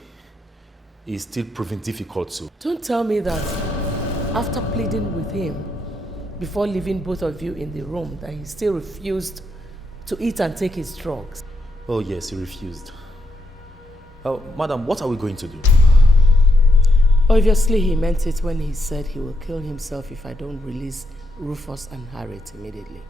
He's still proving difficult to. Don't tell me that after pleading with him before leaving both of you in the room that he still refused to eat and take his drugs. Oh yes, he refused. Madam, what are we going to do? Obviously he meant it when he said he will kill himself if I don't release Rufus and Harriet immediately.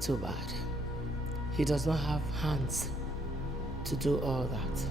Too bad. He does not have hands to do all that.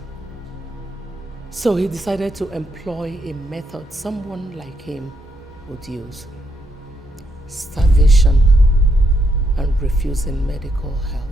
So he decided to employ a method someone like him would use. Starvation and refusing medical help.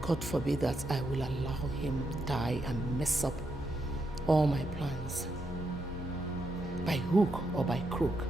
God forbid that I will allow him die and mess up all my plans. By hook or by crook.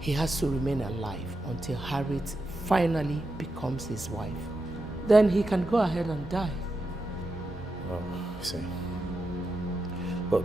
He has to remain alive until Harriet finally becomes his wife. Then he can go ahead and die. Oh, I see. But,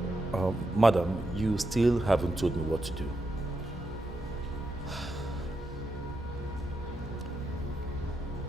madam, you still haven't told me what to do.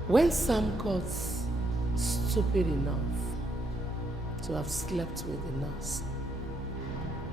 When Sam got stupid enough to have slept with the nurse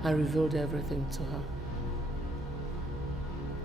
and revealed everything to her,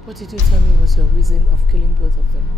what did you tell me was your reason of killing both of them?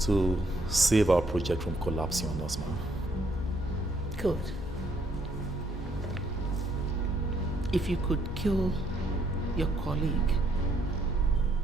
To save our project from collapsing on us, ma'am. Good. If you could kill your colleague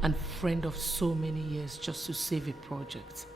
and friend of so many years just to save a project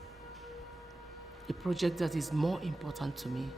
that is more important to me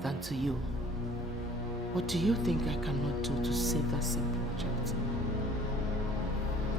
than to you, what do you think I cannot do to save that same project?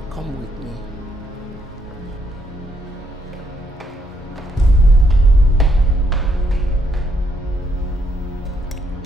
Come with me.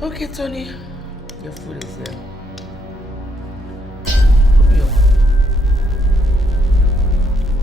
Okay, Tony. Your food is here.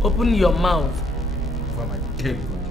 Open your mouth. For my dead body.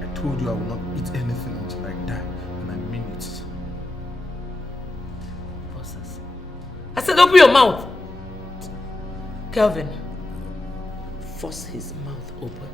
I told you I will not eat anything until I die, and I mean it. Bosses. I said open your mouth. Kelvin, force his mouth open.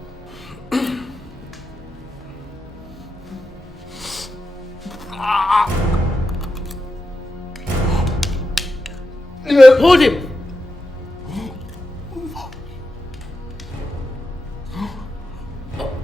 Hold him!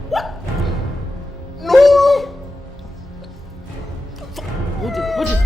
What? No! Hold him, hold him.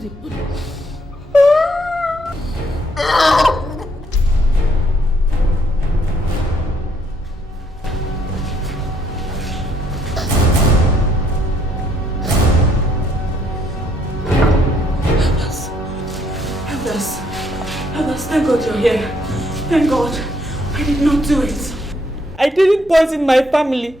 In my family.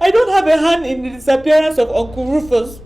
I don't have a hand in the disappearance of Uncle Rufus.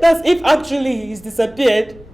That's if actually he's disappeared.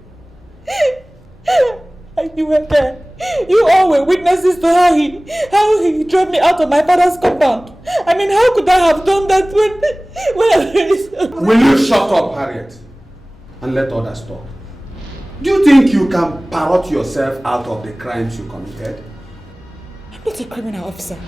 And you were there. You all were witnesses to how he drove me out of my father's compound. I mean, how could I have done that when I really... Will you shut up, Harriet, and let others talk? Do you think you can parrot yourself out of the crimes you committed? I'm not a criminal, officer.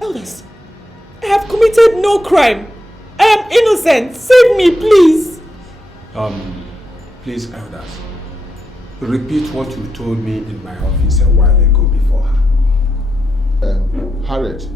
Elders, I have committed no crime. I am innocent. Save me, please. Please, elders, repeat what you told me in my office a while ago before her. Harriet,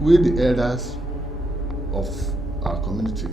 we the elders of our community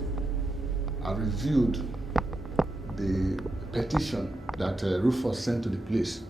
have reviewed the petition that Rufus sent to the police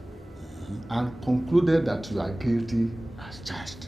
and concluded that you are guilty as charged.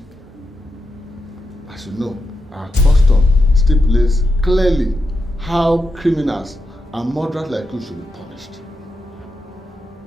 As you know, our custom stipulates clearly how criminals and murderers like you should be punished.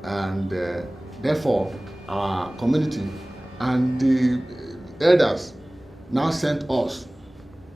And therefore, our community and the elders now sent us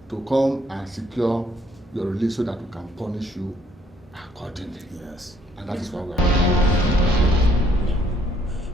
to come and secure your release so that we can punish you accordingly. Yes. And that is why we are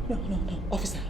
No, officer.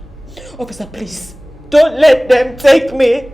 Officer, please. Don't let them take me.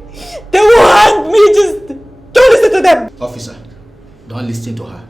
They will hang me. Just don't listen to them. Officer, don't listen to her.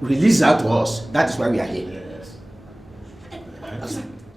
Release her to us. That is why we are here. Yes.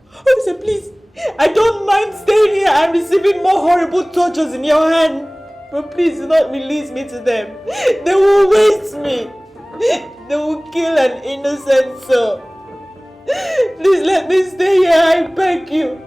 Officer, please. I don't mind staying here and receiving more horrible tortures in your hand. But please do not release me to them. They will waste me. They will kill an innocent soul. Please let me stay here, I beg you.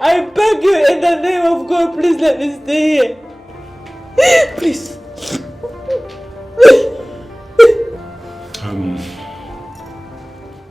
I beg you in the name of God, please let me stay here. Please.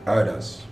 Elders,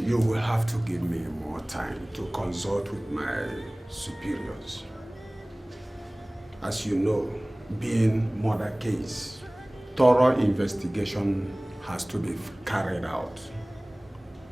you will have to give me more time to consult with my superiors. As you know, being murder case, thorough investigation has to be carried out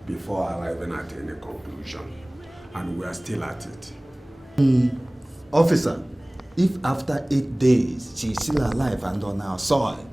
before arriving at any conclusion, and we are still at it. Officer, if after 8 days she is still alive and on our soil,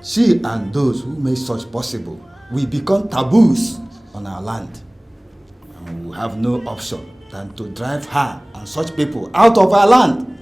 she and those who make such possible will become taboos on our land. And we will have no option than to drive her and such people out of our land.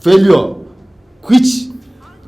Failure, which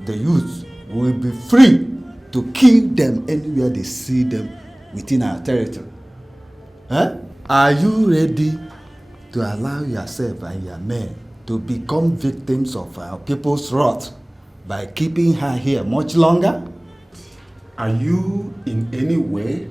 the youth will be free to kill them anywhere they see them within our territory. Are you ready to allow yourself and your men to become victims of our people's wrath by keeping her here much longer? Are you in any way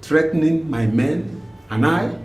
threatening my men and I?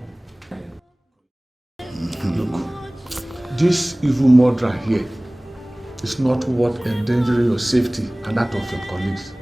Look, this evil murderer here is not worth endangering your safety and that of your colleagues.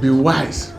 Be wise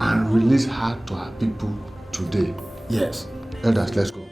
and release her to her people today. Yes. Elders, let's go.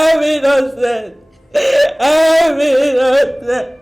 I'm innocent. I'm innocent.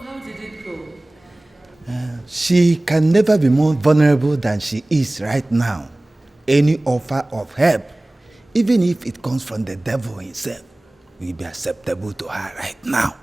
How did it go? She can never be more vulnerable than she is right now. Any offer of help, even if it comes from the devil himself, will be acceptable to her right now.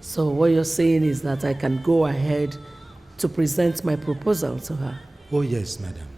So what you're saying is that I can go ahead to present my proposal to her? Oh yes, madam.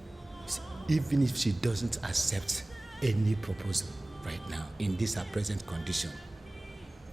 Even if she doesn't accept any proposal right now in this her present condition,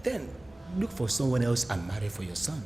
then look for someone else and marry for your son.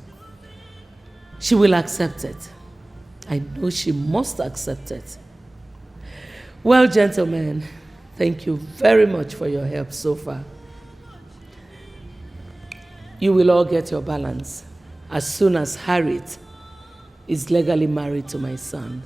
She will accept it. I know she must accept it. Well, gentlemen, thank you very much for your help so far. You will all get your balance as soon as Harriet is legally married to my son.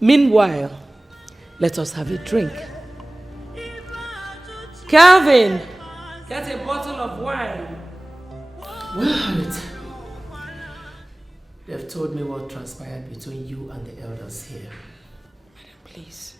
Meanwhile, let us have a drink. Calvin, get a bottle of wine. Well, Harriet, they've told me what transpired between you and the elders here. Madam, please,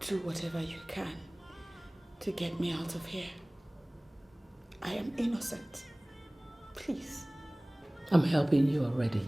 do whatever you can to get me out of here. I am innocent. Please. I'm helping you already.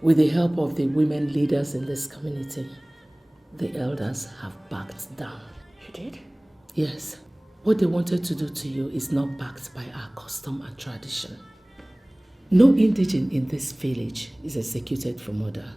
With the help of the women leaders in this community, The elders have backed down. You did? Yes. What they wanted to do to you is not backed by our custom and tradition. No indigene in this village is executed for murder.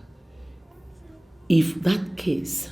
If that case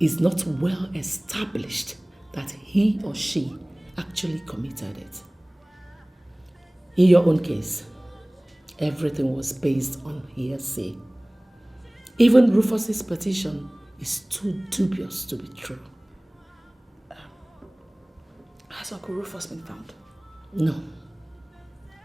is not well established that he or she actually committed it. In your own case, everything was based on hearsay. Even Rufus's petition is too dubious to be true. Has Uncle Rufus been found? No.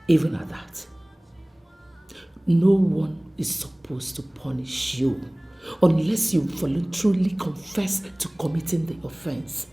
Even at that. No one is supposed to punish you unless you voluntarily confess to committing the offense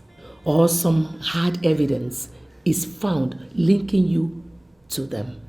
or some hard evidence is found linking you to them.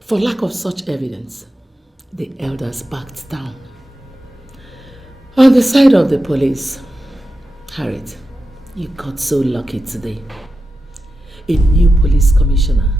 For lack of such evidence, the elders backed down. On the side of the police, Harriet, you got so lucky today. A new police commissioner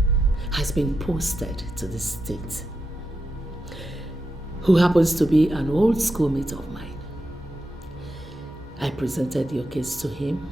has been posted to the state, who happens to be an old schoolmate of mine. I presented your case to him,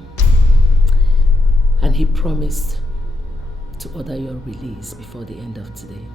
and he promised to order your release before the end of today.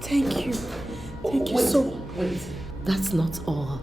Thank you. Thank you so much. Wait. That's not all.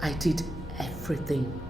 I did everything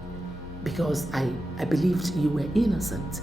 because I believed you were innocent.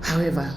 However,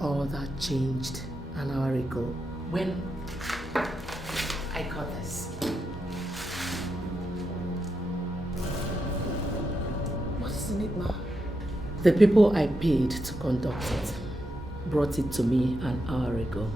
all that changed an hour ago when I got this. What's in it, Ma? The people I paid to conduct it brought it to me an hour ago.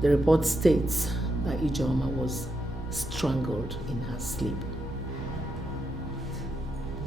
The report states that Ijeoma was strangled in her sleep.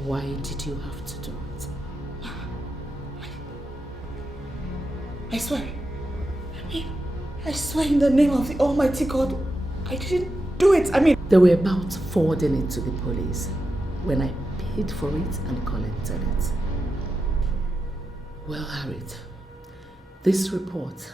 Why did you have to do it? I swear. I swear in the name of the Almighty God, I didn't do it. They were about forwarding it to the police when I paid for it and collected it. Well, Harriet, this report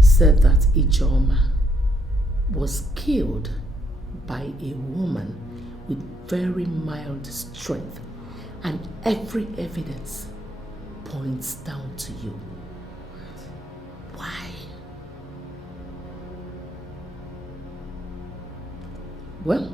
said that Ijeoma was killed by a woman with very mild strength, and every evidence points down to you. Why? Well,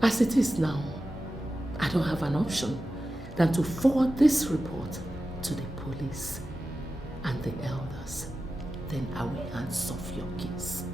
as it is now, I don't have an option than to forward this report to the police and the elders. Then I will hands off your case.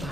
Bye.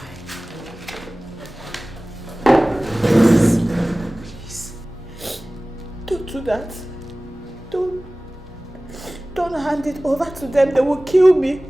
Please. Don't do that. Don't hand it over to them. They will kill me.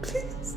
Please.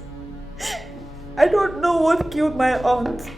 I don't know what killed my aunt.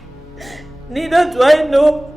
Neither do I know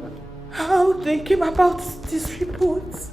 how they came about these reports.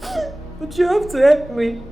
But you have to help me.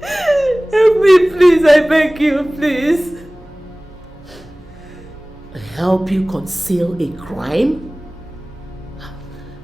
Help me, please. I beg you, please. Help you conceal a crime?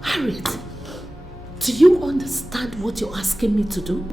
Harriet, do you understand what you're asking me to do?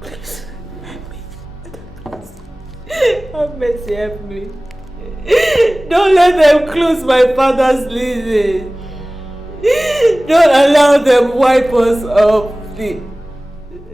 Please, help me. Have mercy, help me. Don't let them close my father's leases. Don't allow them wipe us off, please.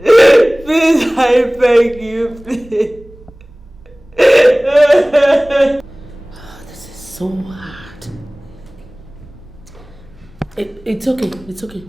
Please, I beg you, please. This is so hard. It's okay, it's okay.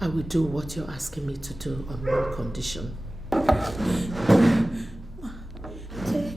I will do what you're asking me to do on one condition.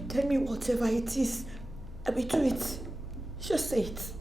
Tell me whatever it is. I will do it. Just say it.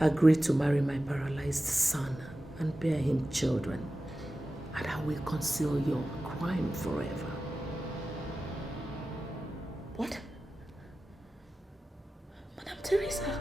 Agree to marry my paralyzed son and bear him children, and I will conceal your crime forever. What? Madam Teresa?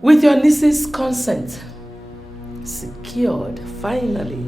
With your niece's consent, secured, finally,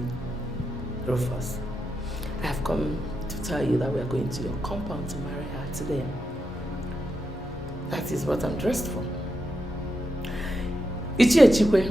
Rufus, I have come to tell you that we are going to your compound to marry her today. That is what I'm dressed for. Ichie Chikwe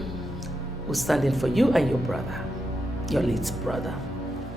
was standing for you and your brother, your late brother.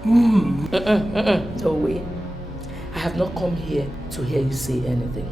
No way. I have not come here to hear you say anything.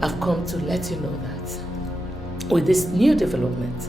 I've come to let you know that with this new development,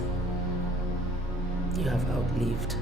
you have outlived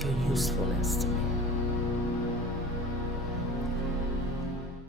your usefulness to me.